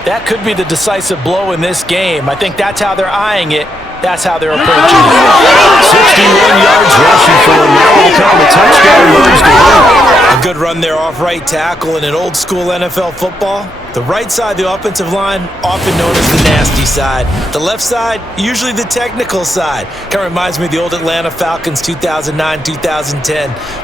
that could be the decisive blow in this game. I think that's how they're eyeing it, That's how they're approaching it. 61 yards rushing for him now with a couple of touchdown runs to boot. A good run there off right tackle in an old-school NFL football. The right side, the offensive line, often known as the nasty side. The left side, usually the technical side. Kind of reminds me of the old Atlanta Falcons 2009-2010.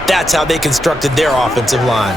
That's how they constructed their offensive line.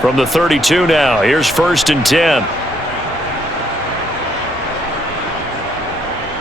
From the 32 now, here's 1st and 10.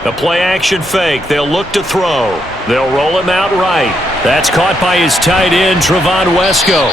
The play-action fake. They'll look to throw. They'll roll him out right. That's caught by his tight end, Trevon Wesco.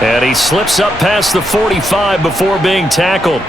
And he slips up past the 45 before being tackled.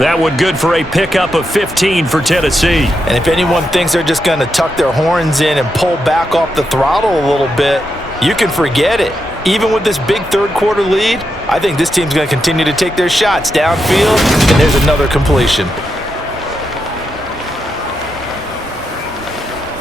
That one good for a pickup of 15 for Tennessee. And if anyone thinks they're just going to tuck their horns in and pull back off the throttle a little bit, you can forget it. Even with this big third-quarter lead, I think this team's going to continue to take their shots downfield, and there's another completion.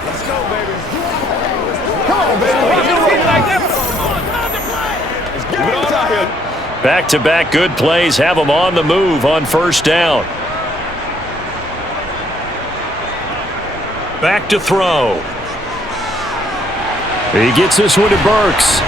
Let's go, baby. Come on, baby. Let's get it out here. Back-to-back good plays have them on the move on 1st down. Back to throw. He gets this one to Burks.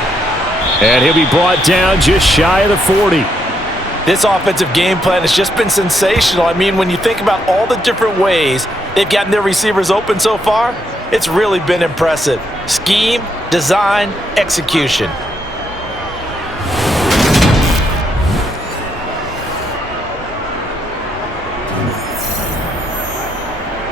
And he'll be brought down just shy of the 40. This offensive game plan has just been sensational. I mean, when you think about all the different ways they've gotten their receivers open so far, it's really been impressive. Scheme, design, execution.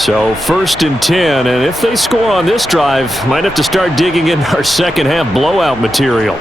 So 1st and 10, and if they score on this drive, might have to start digging in our second half blowout material.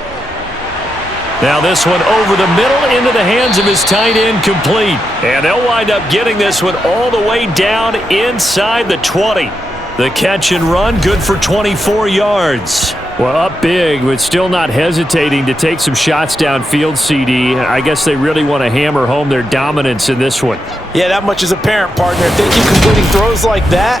Now this one over the middle into the hands of his tight end, complete. And they'll wind up getting this one all the way down inside the 20. The catch and run, good for 24 yards. Well, up big, but still not hesitating to take some shots downfield, CD. I guess they really want to hammer home their dominance in this one. Yeah, that much is apparent, partner. If they keep completing throws like that,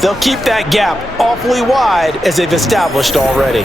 they'll keep that gap awfully wide as they've established already.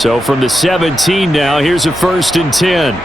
So from the 17 now, here's a 1st and 10.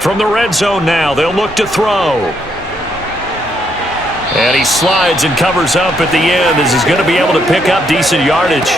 From the red zone now, they'll look to throw. And he slides and covers up at the end as he's going to be able to pick up decent yardage.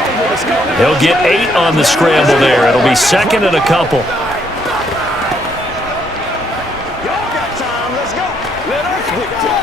He'll get 8 on the scramble there. It'll be 2nd and a couple. Y'all got time. Let's go. Let us dictate.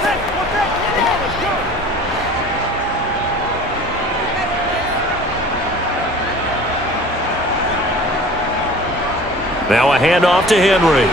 Now a handoff to Henry.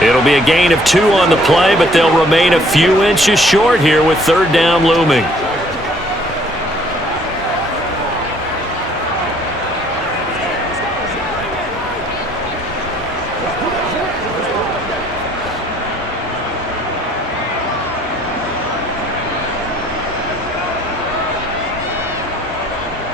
It'll be a gain of 2 on the play, but they'll remain a few inches short here with 3rd down looming.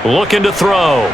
Looking to throw.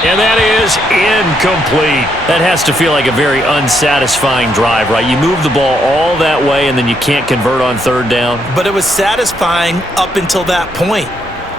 And that is incomplete. That has to feel like a very unsatisfying drive, right? You move the ball all that way, and then you can't convert on 3rd down. But it was satisfying up until that point.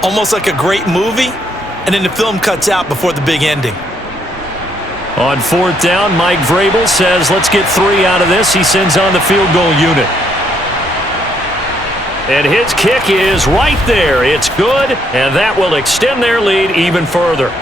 Almost like a great movie, and then the film cuts out before the big ending. On 4th down, Mike Vrabel says, let's get 3 out of this. He sends on the field goal unit. And his kick is right there. It's good, and that will extend their lead even further.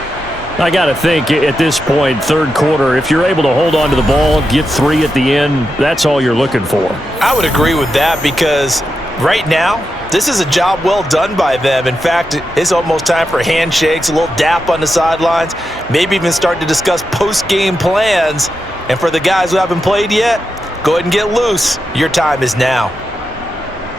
I got to think at this point, 3rd quarter, if you're able to hold on to the ball, get 3 at the end, that's all you're looking for. I would agree with that because right now, this is a job well done by them. In fact, it's almost time for handshakes, a little dap on the sidelines, maybe even start to discuss post-game plans. And for the guys who haven't played yet, go ahead and get loose. Your time is now.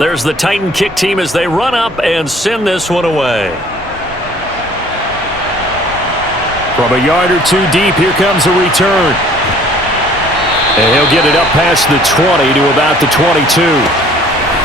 There's the Titan kick team as they run up and send this one away. From a yard or 2 deep, here comes a return. And he'll get it up past the 20 to about the 22.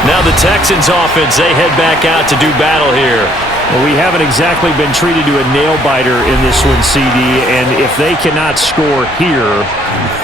Now the Texans offense, they head back out to do battle here. Well, we haven't exactly been treated to a nail-biter in this one, CD, and if they cannot score here,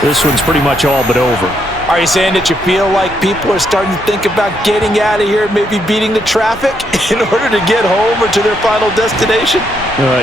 this one's pretty much all but over. Are you saying that you feel like people are starting to think about getting out of here, maybe beating the traffic in order to get home or to their final destination?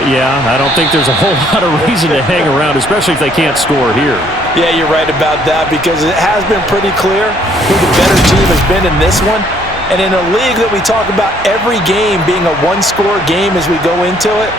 Yeah, I don't think there's a whole lot of reason to hang around, especially if they can't score here. Yeah, you're right about that because it has been pretty clear who the better team has been in this one. And in a league that we talk about every game being a one-score game as we go into it,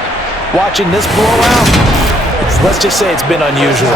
watching this blowout, let's just say it's been unusual.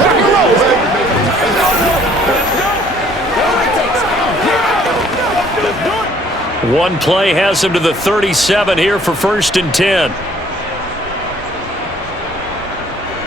One play has him to the 37 here for 1st and 10.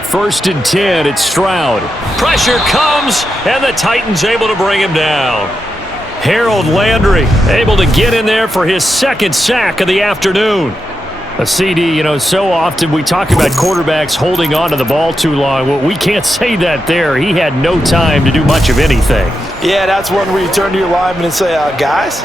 1st and 10, it's Stroud. Pressure comes, and the Titans able to bring him down. Harold Landry able to get in there for his 2nd sack of the afternoon. A CD, so often we talk about quarterbacks holding on to the ball too long. Well, we can't say that there. He had no time to do much of anything. Yeah, that's one where you turn to your lineman and say, guys,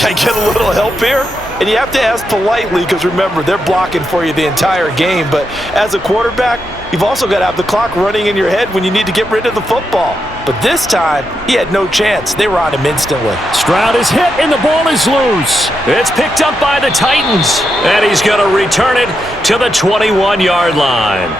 can I get a little help here? And you have to ask politely because, remember, they're blocking for you the entire game. But as a quarterback, you've also got to have the clock running in your head when you need to get rid of the football. But this time, he had no chance. They were on him instantly. Stroud is hit, and the ball is loose. It's picked up by the Titans, and he's going to return it to the 21-yard line.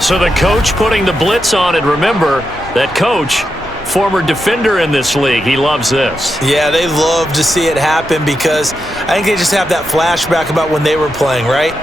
So the coach putting the blitz on, and remember, that coach, former defender in this league. He loves this. Yeah, they love to see it happen because I think they just have that flashback about when they were playing, right?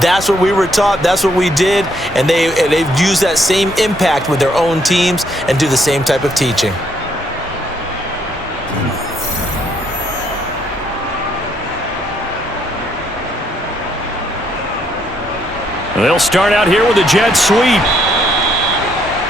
That's what we were taught. That's what we did. And they've used that same impact with their own teams and do the same type of teaching. They'll start out here with a jet sweep.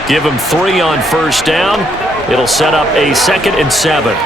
Give him 3 on 1st down. It'll set up a 2nd and 7.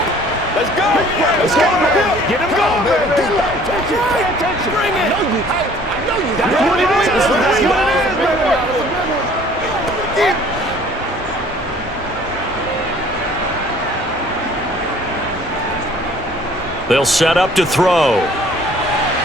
Let's go. Let's go. Get him going, baby. Pay attention. Bring it. I know you. That's what it is. That's what it is, baby. They'll set up to throw.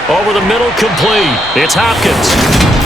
Over the middle, complete. It's Hopkins.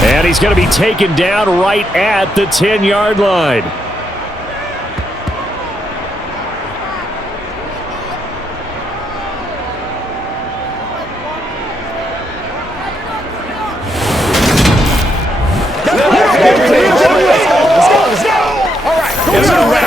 And he's going to be taken down right at the 10-yard line.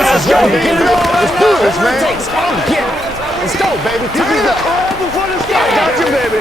Let's go, man. Let's go, baby. Turn it up. Got you, baby.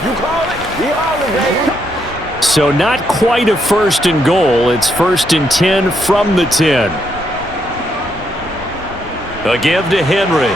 You call it. We all it, baby. So not quite a 1st and goal. It's 1st and 10 from the 10. A give to Henry.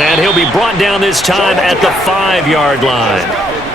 And he'll be brought down this time at the 5-yard line.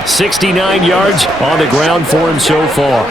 69 yards on the ground for him so far.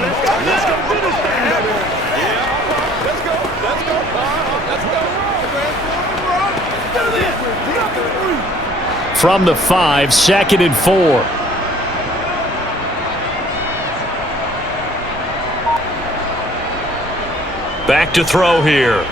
From the 5, 2nd and 4. Back to throw here.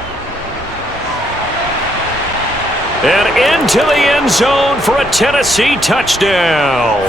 And into the end zone for a Tennessee touchdown.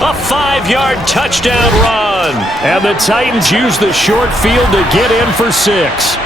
A 5-yard touchdown run. And the Titans use the short field to get in for 6.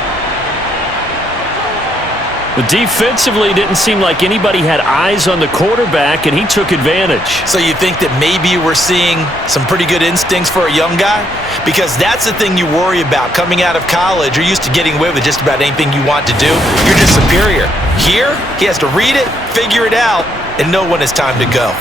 Defensively, didn't seem like anybody had eyes on the quarterback, and he took advantage. So you think that maybe we're seeing some pretty good instincts for a young guy? Because that's the thing you worry about. Coming out of college, you're used to getting away with just about anything you want to do. You're just superior. Here, he has to read it, figure it out, and know when it's time to go.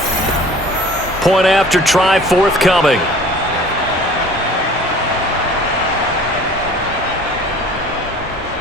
Point after try forthcoming.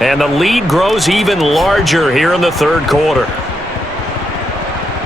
And the lead grows even larger here in the 3rd quarter.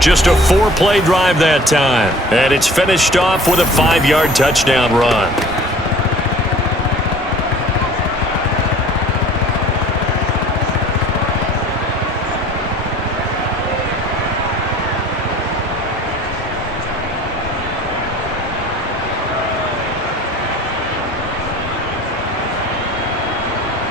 Just a 4-play drive that time. And it's finished off with a 5-yard touchdown run.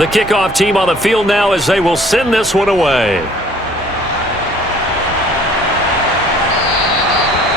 The kickoff team on the field now as they will send this one away.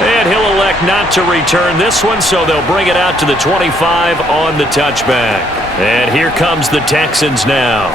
And he'll elect not to return this one, so they'll bring it out to the 25 on the touchback. And here comes the Texans now.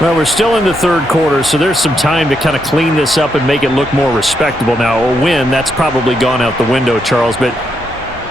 Well, we're still in the third quarter, so there's some time to kind of clean this up and make it look more respectable now. A win, that's probably gone out the window, Charles, but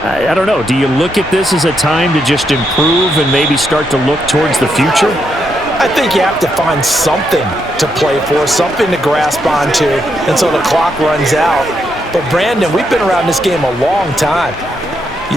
I don't know. Do you look at this as a time to just improve and maybe start to look towards the future? I think you have to find something to play for, something to grasp onto until the clock runs out. But, Brandon, we've been around this game a long time.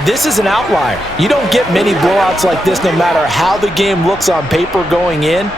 This is an outlier. You don't get many blowouts like this no matter how the game looks on paper going in.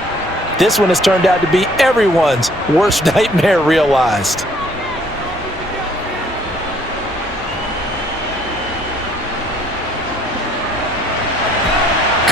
This one has turned out to be everyone's worst nightmare realized.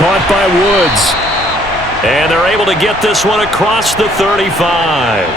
Caught by Woods. And they're able to get this one across the 35.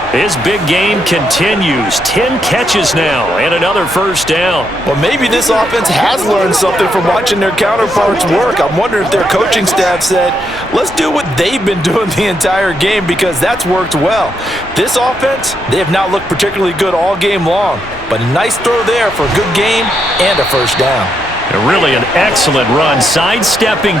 His big game continues. 10 catches now and another first down. Well, maybe this offense has learned something from watching their counterparts work. I'm wondering if their coaching staff said, let's do what they've been doing the entire game because that's worked well. This offense, they have not looked particularly good all game long, but a nice throw there for a good game and a first down. And really an excellent run. Sidestepping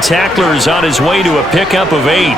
tacklers on his way to a pickup of 8.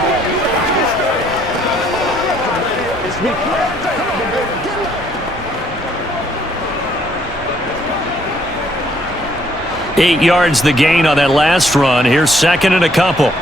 Eight yards the gain on that last run. Here's second and a couple.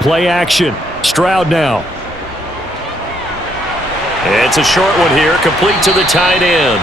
Play action. Stroud now. It's a short one here, complete to the tight end.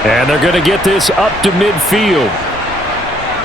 And they're going to get this up to midfield.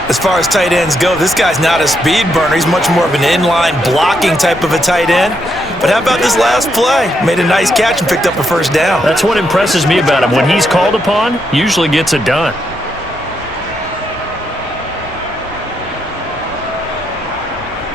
As far as tight ends go, this guy's not a speed burner. He's much more of an inline blocking type of a tight end. But how about this last play? Made a nice catch and picked up a first down. That's what impresses me about him. When he's called upon, usually gets it done.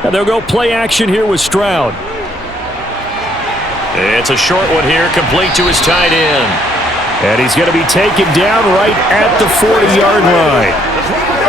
Now they'll go play action here with Stroud. It's a short one here, complete to his tight end. And he's going to be taken down right at the 40-yard line.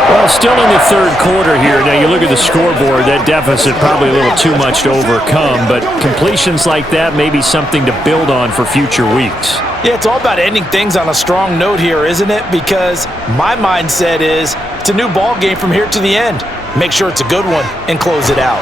Well, still in the third quarter here. Now, you look at the scoreboard, that deficit probably a little too much to overcome, but completions like that may be something to build on for future weeks. Yeah, it's all about ending things on a strong note here, isn't it? Because my mindset is it's a new ball game from here to the end. Make sure it's a good one and close it out.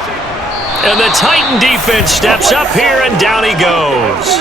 And the Titan defense steps up here, and down he goes.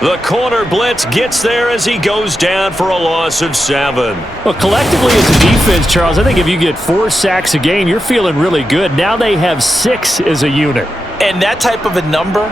The corner blitz gets there as he goes down for a loss of 7. Well, collectively as a defense, Charles, I think if you get 4 sacks a game, you're feeling really good. Now they have 6 as a unit. And that type of a number,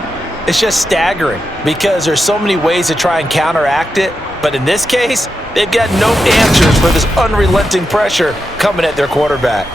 it's just staggering because there's so many ways to try and counteract it. But in this case, they've got no answers for this unrelenting pressure coming at their quarterback.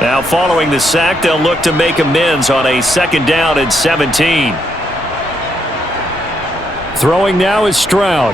Now following the sack, they'll look to make amends on a 2nd down and 17. Throwing now is Stroud.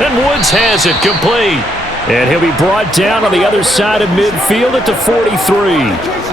And Woods has it complete. And he'll be brought down on the other side of midfield at the 43.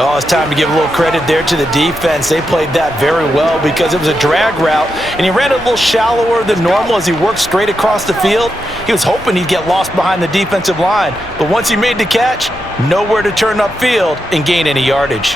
Oh, it's time to give a little credit there to the defense. They played that very well because it was a drag route, and he ran a little shallower than normal as he worked straight across the field. He was hoping he'd get lost behind the defensive line, but once he made the catch, nowhere to turn upfield and gain any yardage.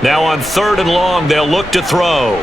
Now on 3rd and long, they'll look to throw.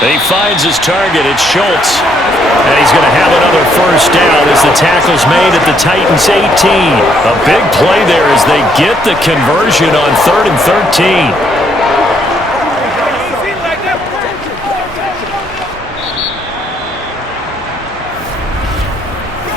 He finds his target. It's Schultz. And he's going to have another first down as the tackle's made at the Titans' 18. A big play there as they get the conversion on 3rd and 13.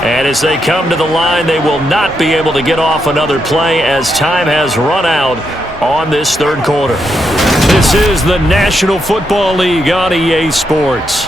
And as they come to the line, they will not be able to get off another play as time has run out on this 3rd quarter. This is the National Football League on EA Sports.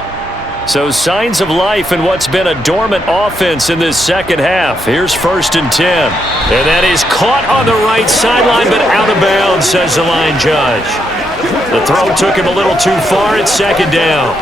So signs of life in what's been a dormant offense in this second half. Here's 1st and 10. And that is caught on the right sideline, but out of bounds, says the line judge. The throw took him a little too far. It's 2nd down.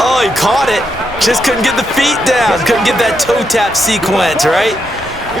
Oh, he caught it. Just couldn't get the feet down. Couldn't get that toe tap sequence, right?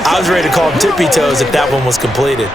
I was ready to call him tippy toes if that one was completed.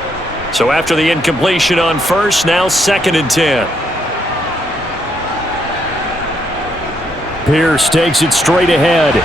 So after the incompletion on first, now 2nd and 10. Pierce takes it straight ahead.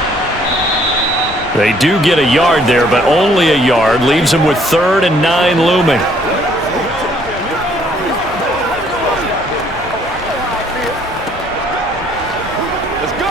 They do get a yard there, but only a yard. Leaves them with 3rd and 9 looming. Let's go.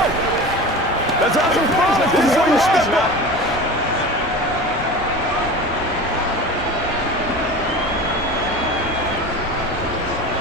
Let's have some fun. This is where you step up.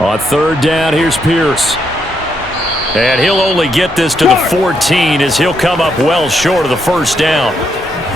On 3rd down, here's Pierce. And he'll only get this to the 14 as he'll come up well short of the 1st down.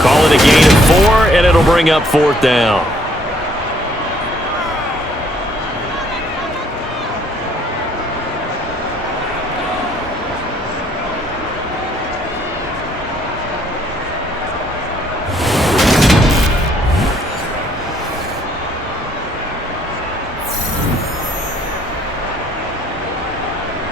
Call it a gain of 4, and it'll bring up 4th down.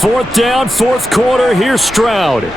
Fourth down, 4th quarter. Here's Stroud. And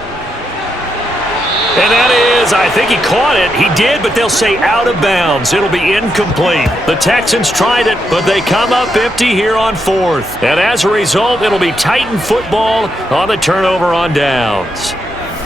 that is, I think he caught it. He did, but they'll say out of bounds. It'll be incomplete. The Texans tried it, but they come up empty here on 4th. And as a result, it'll be Titan football on the turnover on downs.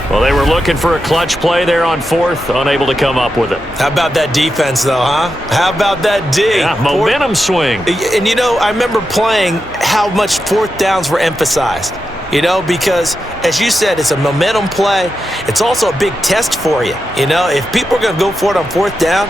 Well, they were looking for a clutch play there on 4th, unable to come up with it. How about that defense, though, huh? How about that D? Yeah, momentum swing. And, you know, I remember playing how much 4th downs were emphasized, you know, because, as you said, it's a momentum play. It's also a big test for you, you know. If people are going to go for it on 4th down,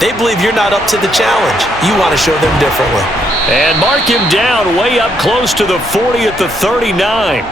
they believe you're not up to the challenge. You want to show them differently. And mark him down way up close to the 40 at the 39.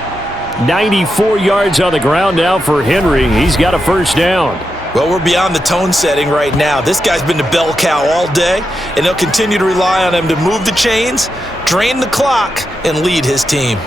94 yards on the ground now for Henry. He's got a 1st down. Well, we're beyond the tone setting right now. This guy's been the bell cow all day, and they'll continue to rely on him to move the chains, drain the clock, and lead his team.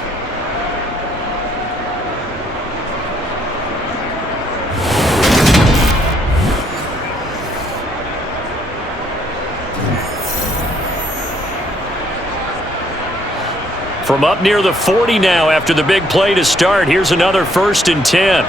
From up near the 40 now after the big play to start. Here's another 1st and 10.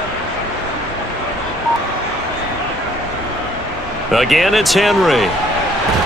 Again, it's Henry.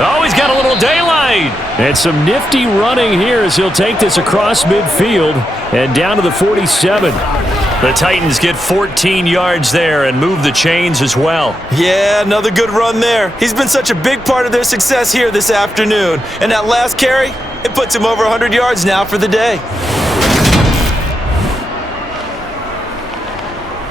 Oh, he's got a little daylight. And some nifty running here as he'll take this across midfield and down to the 47. The Titans get 14 yards there and move the chains as well. Yeah, another good run there. He's been such a big part of their success here this afternoon. And that last carry, it puts him over 100 yards now for the day.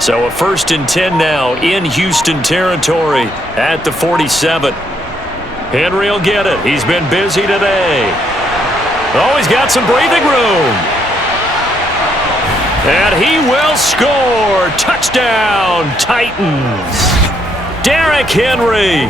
So a 1st and 10 now in Houston territory at the 47. Henry will get it. He's been busy today. Oh, he's got some breathing room. And he will score. Touchdown, Titans. Derrick Henry,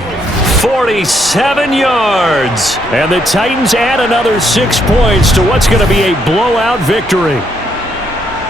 47 yards. And the Titans add another 6 points to what's going to be a blowout victory.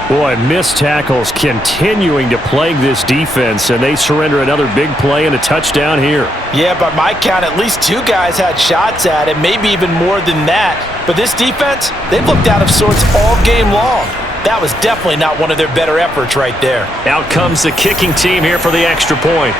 Boy, missed tackles continuing to plague this defense, and they surrender another big play and a touchdown here. Yeah, by my count, at least 2 guys had shots at it, maybe even more than that. But this defense, they've looked out of sorts all game long. That was definitely not one of their better efforts right there. Out comes the kicking team here for the extra point.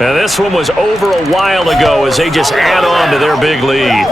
Now this one was over a while ago as they just add on to their big lead.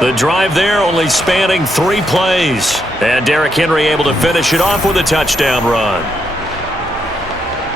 The drive there only spanning 3 plays. And Derrick Henry able to finish it off with a touchdown run.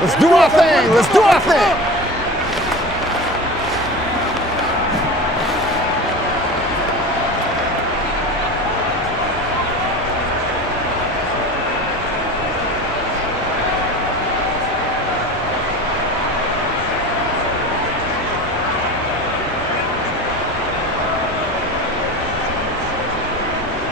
Let's do our thing. Let's do our thing.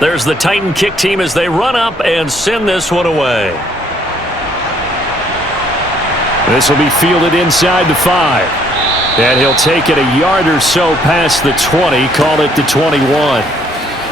There's the Titan kick team as they run up and send this one away. This will be fielded inside the 5. And he'll take it a yard or so past the 20, call it the 21.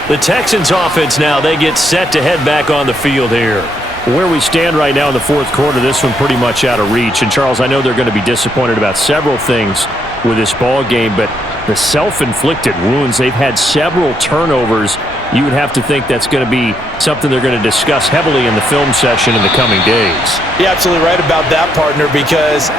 The Texans offense now, they get set to head back on the field here. Where we stand right now in the fourth quarter, this one pretty much out of reach. And, Charles, I know they're going to be disappointed about several things with this ball game, but the self-inflicted wounds, they've had several turnovers. You would have to think that's going to be something they're going to discuss heavily in the film session in the coming days. You're absolutely right about that, partner, because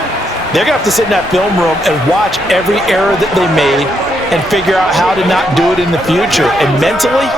they're going to have to sit in that film room and watch every error that they made and figure out how to not do it in the future. And mentally,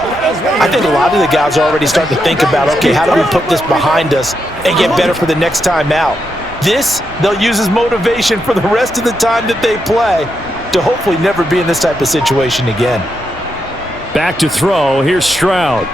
I think a lot of the guys are already starting to think about, okay, how do we put this behind us and get better for the next time out? This, they'll use as motivation for the rest of the time that they play to hopefully never be in this type of situation again. Back to throw. Here's Stroud.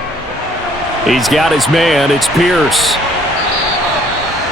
He's got his man. It's Pierce.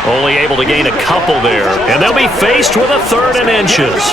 Only able to gain a couple there. And they'll be faced with a 3rd and inches.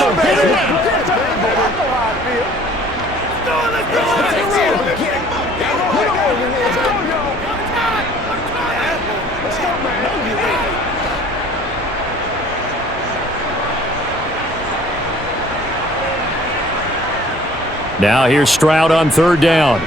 Now here's Stroud on 3rd down.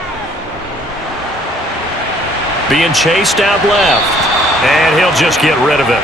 Being chased out left. And he'll just get rid of it.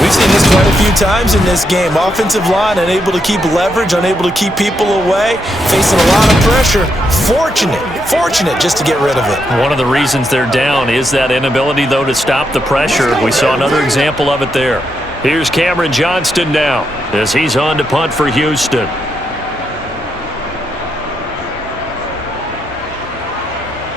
We've seen this quite a few times in this game. Offensive line unable to keep leverage, unable to keep people away, facing a lot of pressure. Fortunate just to get rid of it. One of the reasons they're down is that inability, though, to stop the pressure. We saw another example of it there. Here's Cameron Johnston now as he's on to punt for Houston.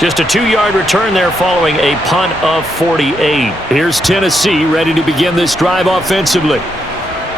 Just a 2-yard return there following a punt of 48. Here's Tennessee ready to begin this drive offensively.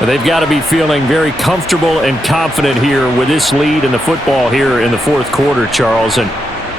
They've got to be feeling very comfortable and confident here with this lead in the football here in the fourth quarter, Charles. And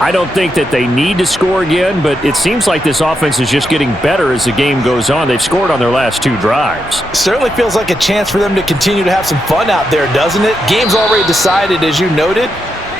I don't think that they need to score again, but it seems like this offense is just getting better as the game goes on. They've scored on their last 2 drives. Certainly feels like a chance for them to continue to have some fun out there, doesn't it? Game's already decided, as you noted.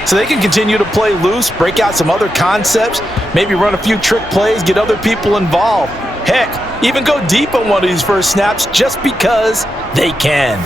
So they can continue to play loose, break out some other concepts, maybe run a few trick plays, get other people involved. Heck, even go deep on one of these first snaps just because they can.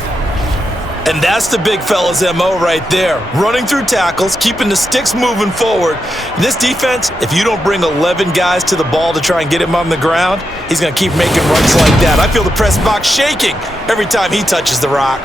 And that's the big fella's MO right there. Running through tackles, keeping the sticks moving forward. In this defense, if you don't bring 11 guys to the ball to try and get him on the ground, he's going to keep making runs like that. I feel the press box shaking every time he touches the rock.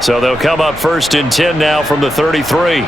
So they'll come up 1st and 10 now from the 33.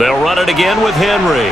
They'll run it again with Henry.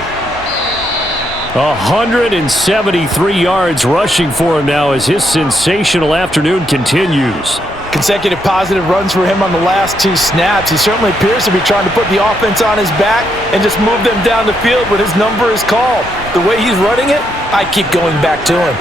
173 yards rushing for him now as his sensational afternoon continues. Consecutive positive runs for him on the last 2 snaps. He certainly appears to be trying to put the offense on his back and just move them down the field when his number is called. The way he's running it, I keep going back to him.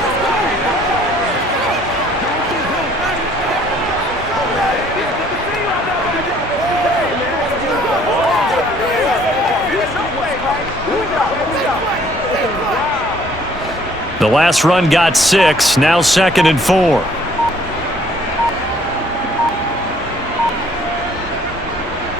The last run got 6, now 2nd and 4.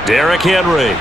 Derrick Henry.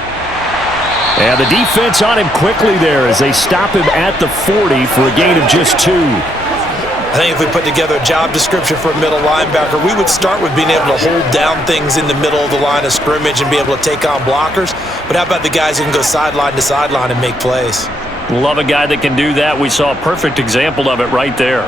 And the defense on him quickly there as they stop him at the 40 for a gain of just 2. I think if we put together a job description for a middle linebacker, we would start with being able to hold down things in the middle of the line of scrimmage and be able to take on blockers. But how about the guys who can go sideline to sideline and make plays? Love a guy that can do that. We saw a perfect example of it right there.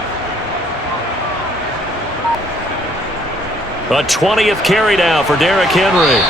A 20th carry now for Derrick Henry.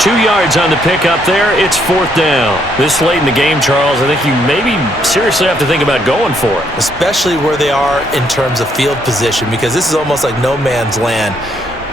2 yards on the pickup there. It's 4th down. This late in the game, Charles, I think you maybe seriously have to think about going for it. Especially where they are in terms of field position, because this is almost like no man's land.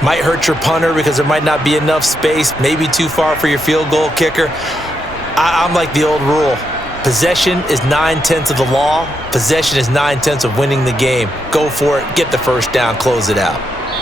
Might hurt your punter because there might not be enough space, maybe too far for your field goal kicker. I'm like the old rule. Possession is 9/10 of the law. Possession is 9/10 of winning the game. Go for it. Get the first down. Close it out.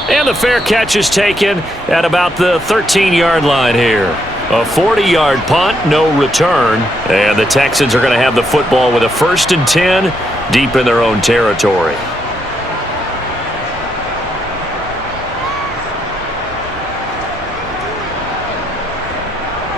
And the fair catch is taken at about the 13-yard line here. A 40-yard punt, no return. And the Texans are going to have the football with a 1st and 10 deep in their own territory.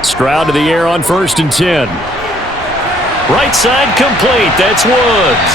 Stroud to the air on 1st and 10. Right side complete. That's Woods.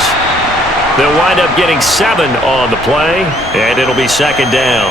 They'll wind up getting 7 on the play, and it'll be 2nd down.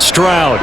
Stroud.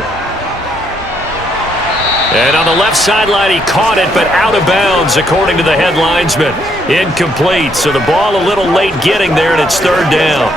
And on the left sideline, he caught it, but out of bounds, according to the head linesman. Incomplete, so the ball a little late getting there, and it's 3rd down.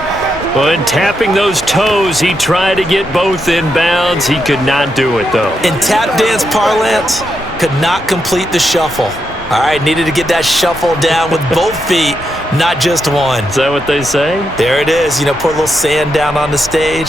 But in tapping those toes, he tried to get both in bounds. He could not do it, though. In tap dance parlance, could not complete the shuffle. All right, needed to get that shuffle down with both feet, not just one. Is that what they say? There it is. You know, put a little sand down on the stage.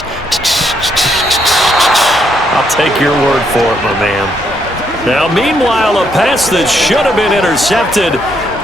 I'll take your word for it, my man. Now, meanwhile, a pass that should have been intercepted,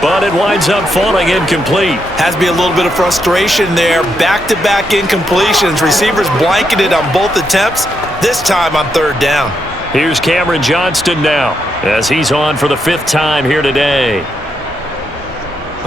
but it winds up falling incomplete. Has to be a little bit of frustration there. Back-to-back incompletions. Receivers blanketed on both attempts, this time on 3rd down. Here's Cameron Johnston now, as he's on for the 5th time here today.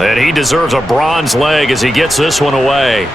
And he deserves a bronze leg as he gets this one away.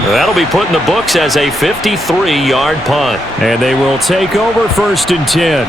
That'll be put in the books as a 53-yard punt. And they will take over 1st and 10.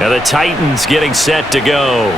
And the Titans getting set to go.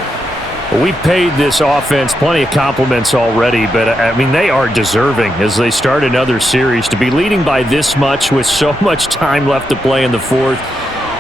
We've paid this offense plenty of compliments already, but, I mean, they are deserving as they start another series. To be leading by this much with so much time left to play in the 4th,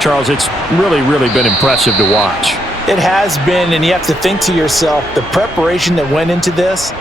Charles, it's really, really been impressive to watch. It has been, and you have to think to yourself, the preparation that went into this,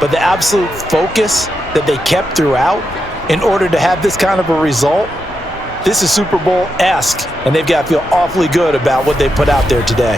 but the absolute focus that they kept throughout in order to have this kind of a result. This is Super Bowl-esque, and they've got to feel awfully good about what they put out there today.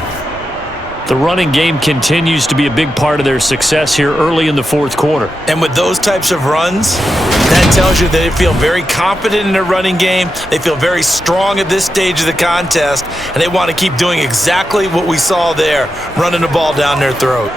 The running game continues to be a big part of their success here early in the 4th quarter. And with those types of runs, that tells you that they feel very confident in their running game. They feel very strong at this stage of the contest, and they want to keep doing exactly what we saw there, running the ball down their throat.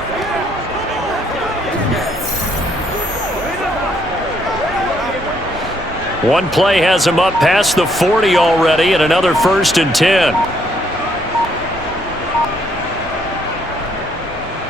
One play has him up past the 40 already, and another 1st and 10.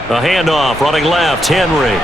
A handoff, running left, Henry.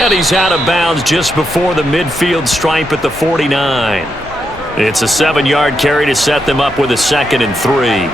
And he's out of bounds just before the midfield stripe at the 49. It's a 7-yard carry to set them up with a 2nd and 3.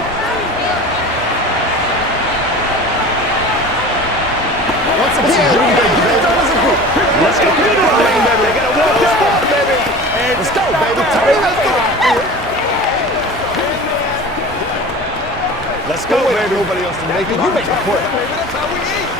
Let's go, baby. Nobody else to make it. You make a play. That's how we eat.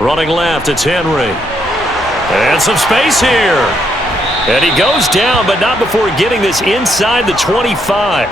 Running left, it's Henry. And some space here. And he goes down, but not before getting this inside the 25.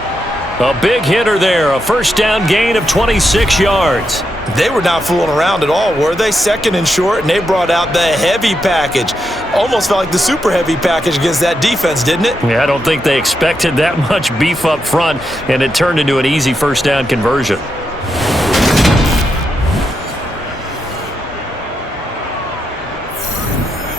A big hitter there, a 1st down gain of 26 yards. They were not fooling around at all, were they? 2nd and short, and they brought out the heavy package. Almost felt like the super heavy package against that defense, didn't it? Yeah, I don't think they expected that much beef up front, and it turned into an easy 1st down conversion.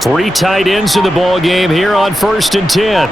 Three tight ends in the ball game here on 1st and 10.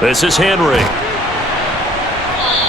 This is Henry.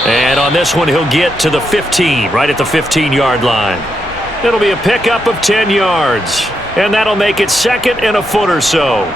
And on this one, he'll get to the 15, right at the 15-yard line. It'll be a pickup of 10 yards, and that'll make it 2nd and a foot or so.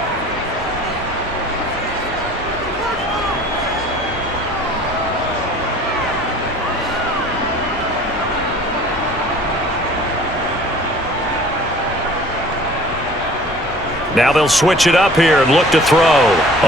Now they'll switch it up here and look to throw.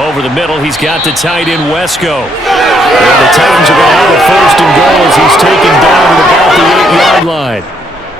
Over the middle, he's got the tight end, Wesco. And the Titans are going to have a 1st and goal as he's taken down at about the 8-yard line.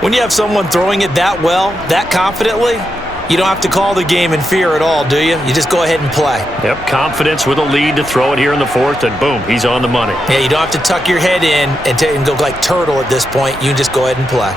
When you have someone throwing it that well, that confidently, you don't have to call the game in fear at all, do you? You just go ahead and play. Yep, confidence with a lead to throw it here in the fourth, and boom, he's on the money. Yeah, you don't have to tuck your head in and go like turtle at this point. You can just go ahead and play.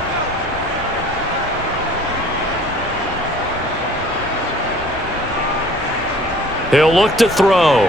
He'll look to throw.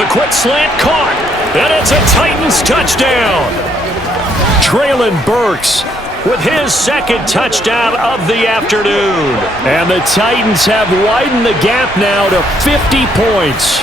The quick slant caught, and it's a Titans touchdown. Traylon Burks with his second touchdown of the afternoon. And the Titans have widened the gap now to 50 points.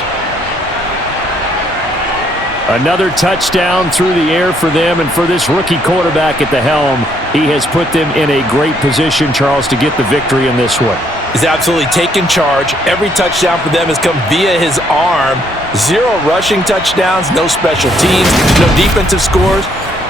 Another touchdown through the air for them, and for this rookie quarterback at the helm, he has put them in a great position, Charles, to get the victory in this one. He's absolutely taken charge. Every touchdown for them has come via his arm. 0 rushing touchdowns, no special teams, no defensive scores.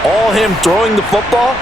All him throwing the football.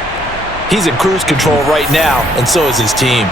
He's in cruise control right now, and so is his team.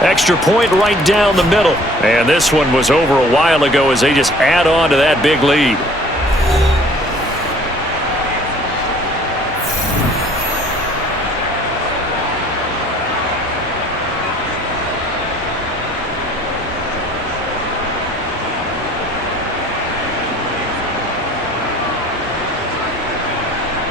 Extra point right down the middle. And this one was over a while ago as they just add on to that big lead.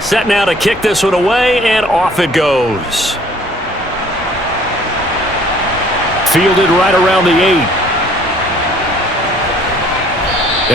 Set now to kick this one away, and off it goes. Fielded right around the 8.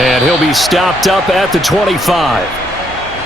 And he'll be stopped up at the 25.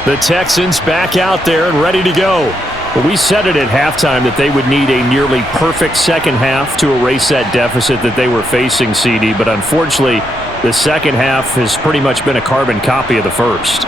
The Texans back out there and ready to go. Well, we said it at halftime that they would need a nearly perfect second half to erase that deficit that they were facing, CD. But unfortunately, the second half has pretty much been a carbon copy of the first.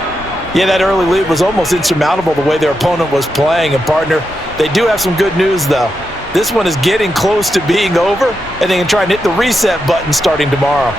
Yeah, that early lead was almost insurmountable the way their opponent was playing. And, partner, they do have some good news, though. This one is getting close to being over, and they can try and hit the reset button starting tomorrow.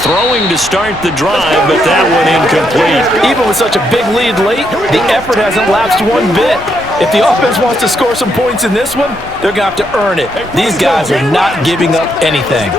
Throwing to start the drive, but that one incomplete. Even with such a big lead late, the effort hasn't lapsed one bit. If the offense wants to score some points in this one, they're going to have to earn it. These guys are not giving up anything.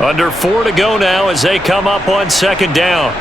Under 4 to go now as they come up on second down.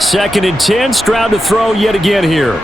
2nd and 10, Stroud to throw yet again here.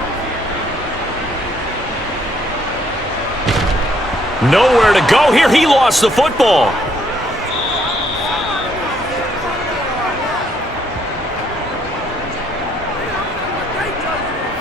Nowhere to go here. He lost the football.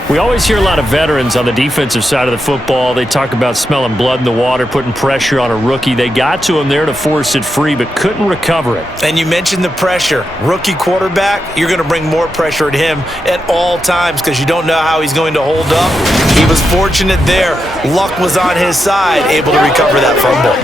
We always hear a lot of veterans on the defensive side of the football. They talk about smelling blood in the water, putting pressure on a rookie. They got to him there to force it free, but couldn't recover it. And you mentioned the pressure. Rookie quarterback, you're going to bring more pressure at him at all times because you don't know how he's going to hold up. He was fortunate there. Luck was on his side, able to recover that fumble.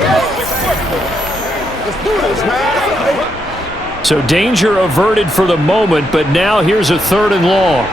Let's do this, man. So danger averted for the moment, but now here's a 3rd and long.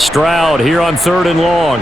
Stroud here on 3rd and long.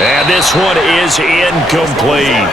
And this one is incomplete.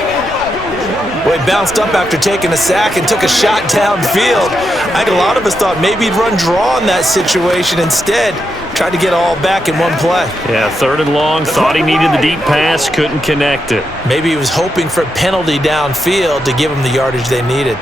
Well, he bounced up after taking a sack and took a shot downfield. I think a lot of us thought maybe he'd run draw in that situation. Instead, tried to get all back in one play. Yeah, 3rd and long. Thought he needed the deep pass. Couldn't connect it. Maybe he was hoping for a penalty downfield to give him the yardage they needed.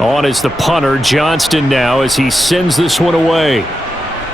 On is the punter, Johnston now, as he sends this one away.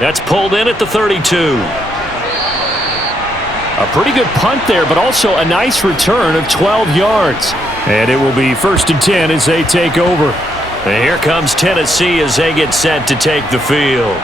That's pulled in at the 32. A pretty good punt there, but also a nice return of 12 yards. And it will be 1st and 10 as they take over. And here comes Tennessee as they get set to take the field.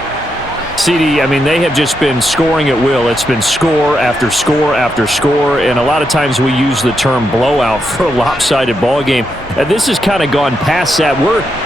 CD, I mean, they have just been scoring at will. It's been score after score after score, and a lot of times we use the term blowout for a lopsided ball game. And this has kind of gone past that.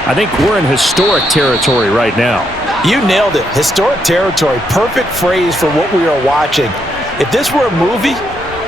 I think we're in historic territory right now. You nailed it. Historic territory. Perfect phrase for what we are watching. If this were a movie,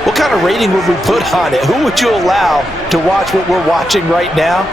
what kind of rating would we put on it? Who would you allow to watch what we're watching right now?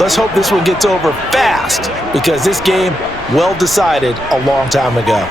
Let's hope this one gets over fast because this game well decided a long time ago.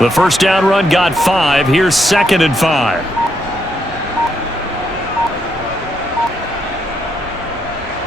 The first down run got 5. Here's 2nd and 5.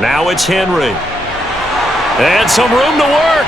Now it's Henry. And some room to work.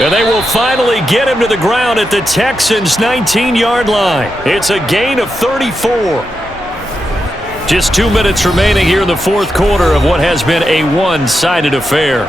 And they will finally get him to the ground at the Texans' 19-yard line. It's a gain of 34. Just 2 minutes remaining here in the fourth quarter of what has been a one-sided affair.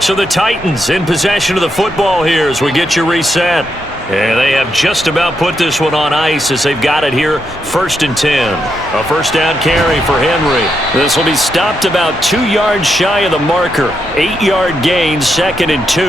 So the Titans in possession of the football here as we get you reset. And they have just about put this one on ice as they've got it here, 1st and 10. A first down carry for Henry. This will be stopped about 2 yards shy of the marker. 8-yard gain, 2nd and 2.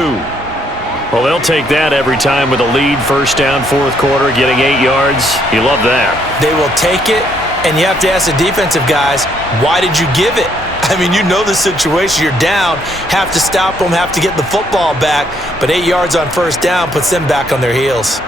Well, they'll take that every time with a lead, first down, fourth quarter, getting 8 yards. You love that. They will take it, and you have to ask the defensive guys, why did you give it? I mean, you know the situation. You're down, have to stop them, have to get the football back, but 8 yards on first down puts them back on their heels.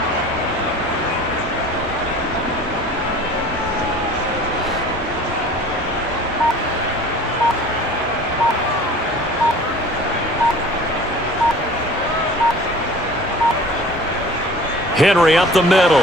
Henry up the middle.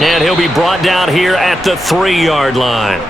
And he'll be brought down here at the 3-yard line.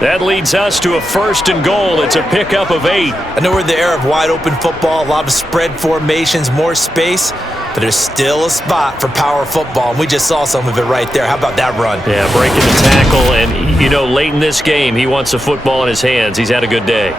That leads us to a 1st and goal. It's a pickup of 8. I know we're in the era of wide open football, a lot of spread formations, more space, but there's still a spot for power football, and we just saw some of it right there. How about that run? Yeah, breaking the tackle, and, you know, late in this game, he wants the football in his hands. He's had a good day.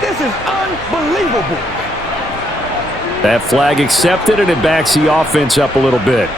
This is unbelievable. That flag accepted, and it backs the offense up a little bit.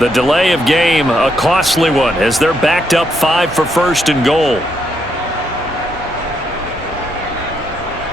The delay of game, a costly one, as they're backed up 5 for 1st and goal.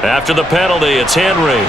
After the penalty, it's Henry.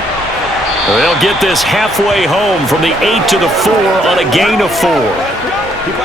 They'll get this halfway home from the 8 to the 4 on a gain of 4.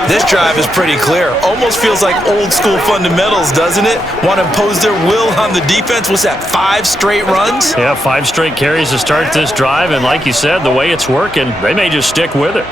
This drive is pretty clear. Almost feels like old school fundamentals, doesn't it? Want to impose their will on the defense. What's that, 5 straight runs? Yeah, 5 straight carries to start this drive, and like you said, the way it's working, they may just stick with it.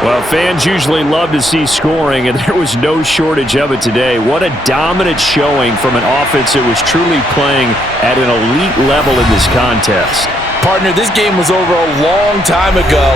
Well, fans usually love to see scoring, and there was no shortage of it today. What a dominant showing from an offense that was truly playing at an elite level in this contest. Partner, this game was over a long time ago,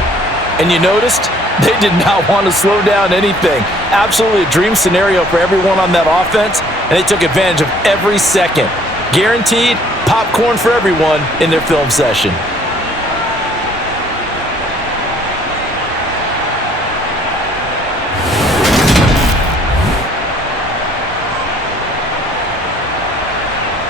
and you noticed they did not want to slow down anything. Absolutely a dream scenario for everyone on that offense, and they took advantage of every second. Guaranteed popcorn for everyone in their film session.